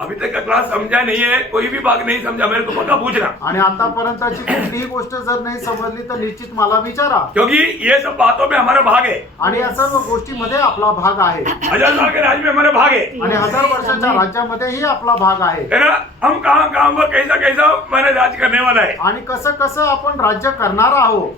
अभी तक का क्लास समझा नहीं है, कोई भी भाग नहीं समझा, मेरे को पक्का पूछना। आणि आतापर्यंतची कुठलीही गोष्ट जर नाही समजली तर निश्चित मला विचारा, क्योंकि ये सब बातों में हमारा भाग है। आणि या सर्व गोष्टीमध्ये आपला भाग आहे। 1000 साल के राज में हमारा भाग है, आणि 1000 वर्षाच्या राज्यामध्येही आपला भाग आहे। है ना? हम कहाँ कहाँ व कैसा कैसा मैंने राज करने वाला है। आणि कसं कसं आपण राज्य करणार आहोत,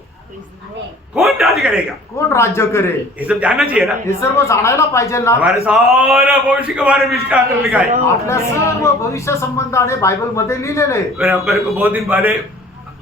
कौन राज करेगा, कोण राज्य करेल ये सब जानना चाहिए ना? हे सर्व जाणायला पाहिजे ना? हमारे सारा भविष्य के बारे में इसका अंदर लिखा है। आपल्या सर्व भविष्य संबंधाने बायबल मध्ये लिहिलेले आहे। मेरे को बहुत दिन पहले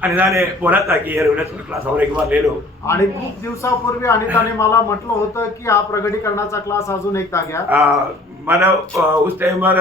अनिता ने बोला था कि ये रेवलेशन क्लास और एक बार ले लो। आणि खूप दिवसापूर्वी अनिताने मला म्हटलं होतं की हा प्रगटीकरणाचा क्लास अजून एकदा घ्या। मतलब उस टाइम पर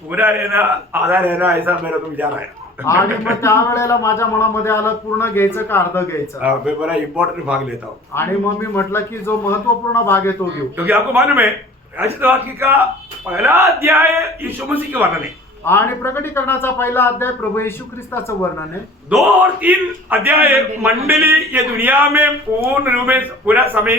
पूरा रहना आधा रहना ऐसा मेरे को विचार आया। आणि मग त्यावेळेला माझ्या मनामध्ये आलं पूर्ण घ्यायचं का अर्ध घ्यायचं। मैं बड़ा इम्पोर्टेंट भाग लेता हूँ, आणि मग मी म्हटलं की जो महत्वपूर्ण भाग आहे तो घेऊ। क्योंकि आपको मालूम है प्रकाशित वाक्य का पहला अध्याय यीशु मसीह के वर्णन है। आणि प्रगटीकरणाचा पहिला अध्याय प्रभू येशू ख्रिस्ताचं वर्णन आहे। 2 और 3 अध्याय मंडली ये दुनिया में पूर्ण रूप में पूरा समय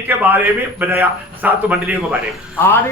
के बारे में बताया, 7 मंडलियों के बारे में। आणि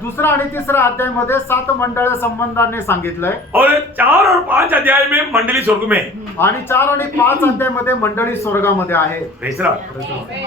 दुसरा आणि तिसरा अध्याय मध्ये 7 मंडळ संबंधाने सांगितलंय। और 4 और 5 अध्याय में मंडली स्वर्ग में है। आणि 4 आणि 5 अध्याय मध्ये मंडळी स्वर्गामध्ये आहे।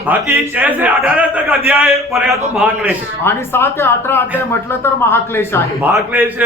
बाकी 6 से 18 तक अध्याय बोलेगा तो महाक्लेश। आणि 6 ते 18 अध्याय म्हटलं तर महाक्लेश आहे। महाक्लेश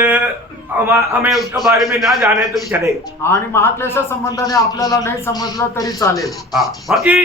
हमें उसके बारे में ना जाने तो भी चलेगा। आणि महाक्लेशा संबंधाने आपल्याला नाही समजलं तरी चालेल। बाकी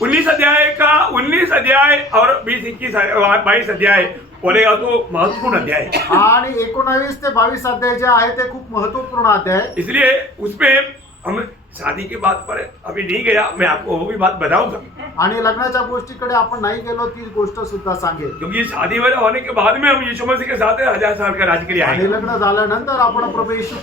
19 अध्याय का 19 अध्याय और 20-21-22 अध्याय बोलेगा तो महत्वपूर्ण अध्याय। आणि 19 ते 22 अध्याय जे आहे ते खूप महत्वपूर्ण अध्याय। इसलिए उसमें हम शादी की बात पर अभी नहीं गया, मैं आपको वो भी बात बताऊंगा। आणि लग्नाच्या गोष्टीकडे आपण नाही गेलो ती गोष्ट सुद्धा सांगेल। क्योंकि शादी वाला होने के बाद में हम यीशु मसीह के साथ 1000 साल का राज्य के लिए आणि आएंगे। लग्न झाल्यानंतर आपण प्रभू येशू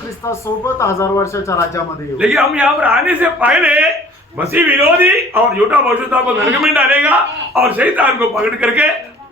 ख्रिस्ता सोबत 1000 वर्षाच्या राज्यामध्ये येऊ। लेकिन हम यहाँ पर आने से पहले मसीह विरोधी और झूठा भविष्यवक्ता को नरक में डालेगा और शैतान को पकड़ करके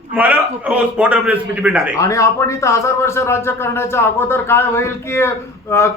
मला स्पॉट ऑफ स्पीच में डाले. आणि आपण इथं 1000 वर्ष राज्य करण्याच्या अगोदर काय होईल की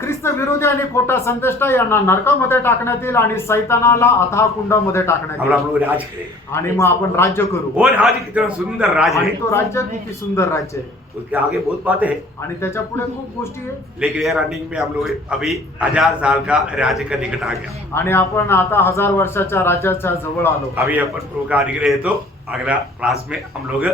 ख्रिस्त विरोधी आणि खोटा संदेष्टा यांना नरकामध्ये टाकण्यात येईल आणि सैतानाला अथाह कुंडामध्ये टाकण्यात हम येईल लोग राज करें. आणि मग आपण राज्य करू. वो राज कितना सुंदर राज आणि है. तो राज्य किती सुंदर राज्य आहे उसके आगे बहुत बातें हैं. आणि त्याच्या पुढे खूप गोष्टी आहे. लेकिन ये रनिंग में हम लोग अभी 1000 साल का राज्य का निकट आ गया. आणि आपण आता 1000 वर्षाच्या राज्याच्या जवळ आलो. अभी अपन प्रभु का अनुग्रह है तो अगला क्लास में हम लोग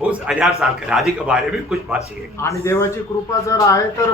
उस 1000 साल के राज्य के बारे में कुछ बात सीखेंगे. आणि देवाची कृपा जर आहे तर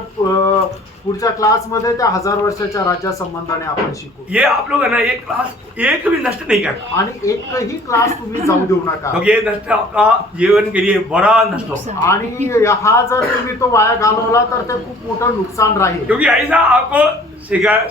पुढच्या क्लासमध्ये त्या 1000 वर्षाच्या राज्या संबंधाने आपण शिकू. ये आप लोग है ना, ये क्लास एक भी नष्ट नहीं करना, आणि एकही क्लास तुम्ही जाऊ देऊ नका. क्योंकि ये नष्ट का जीवन के लिए बड़ा नष्ट होगा. आणि हा जर तुम्ही तो वाया घालवला तर ते खूप मोठं नुकसान राहील. क्योंकि ऐसा आपको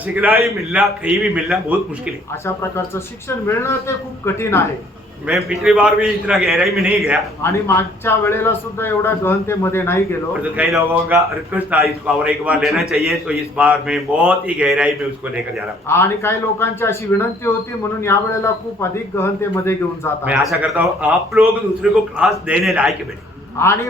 सिखलाई मिलना कहीं भी मिलना बहुत मुश्किल है. अशा प्रकारचं शिक्षण मिळणं ते खूप कठीण आहे. मैं पिछली बार भी इतना गहराई में नहीं गया, आणि मागच्या वेळेला सुद्धा एवढ्या गहनतेमध्ये नाही गेलो. और तो कई लोगों का रिक्वेस्ट था इसको और एक बार लेना चाहिए, तो इस बार मैं बहुत ही गहराई में उसको लेकर जा रहा हूँ. आणि काही लोकांची अशी विनंती होती म्हणून या वेळेला खूप अधिक गहनतेमध्ये घेऊन जात मैं आहे. आशा करता हूँ आप लोग दूसरे को क्लास देने लायक बने. आणि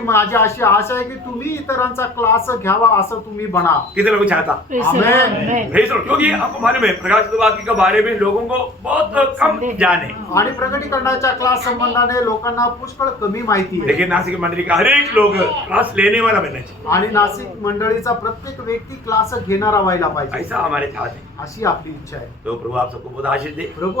माझी अशी आशा आहे की तुम्ही इतरांचा क्लास घ्यावा असं तुम्ही बना. कितने लोग चाहता आमेन. भेज दो, क्योंकि आपको मालूम है प्रकाश वाक्य के बारे में लोगों को बहुत कम जान है. आणि प्रकटीकरणाच्या क्लास संबंधाने लोकांना पुष्कळ कमी माहिती आहे. लेकिन नासिक मंडली का हर एक लोग क्लास लेने वाला बनना चाहिए. आणि नाशिक मंडळीचा प्रत्येक व्यक्ती क्लास घेणारा व्हायला पाहिजे ऐसा हमारे चाहते हैं. अशी आपली इच्छा आहे. तो प्रभु आप सबको बहुत आशीष दे. प्रभू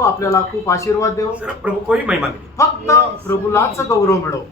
आपल्याला खूप आशीर्वाद देव. सिर्फ प्रभु को ही महिमा मिले. फक्त प्रभूलाच गौरव मिळो.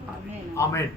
आमेन.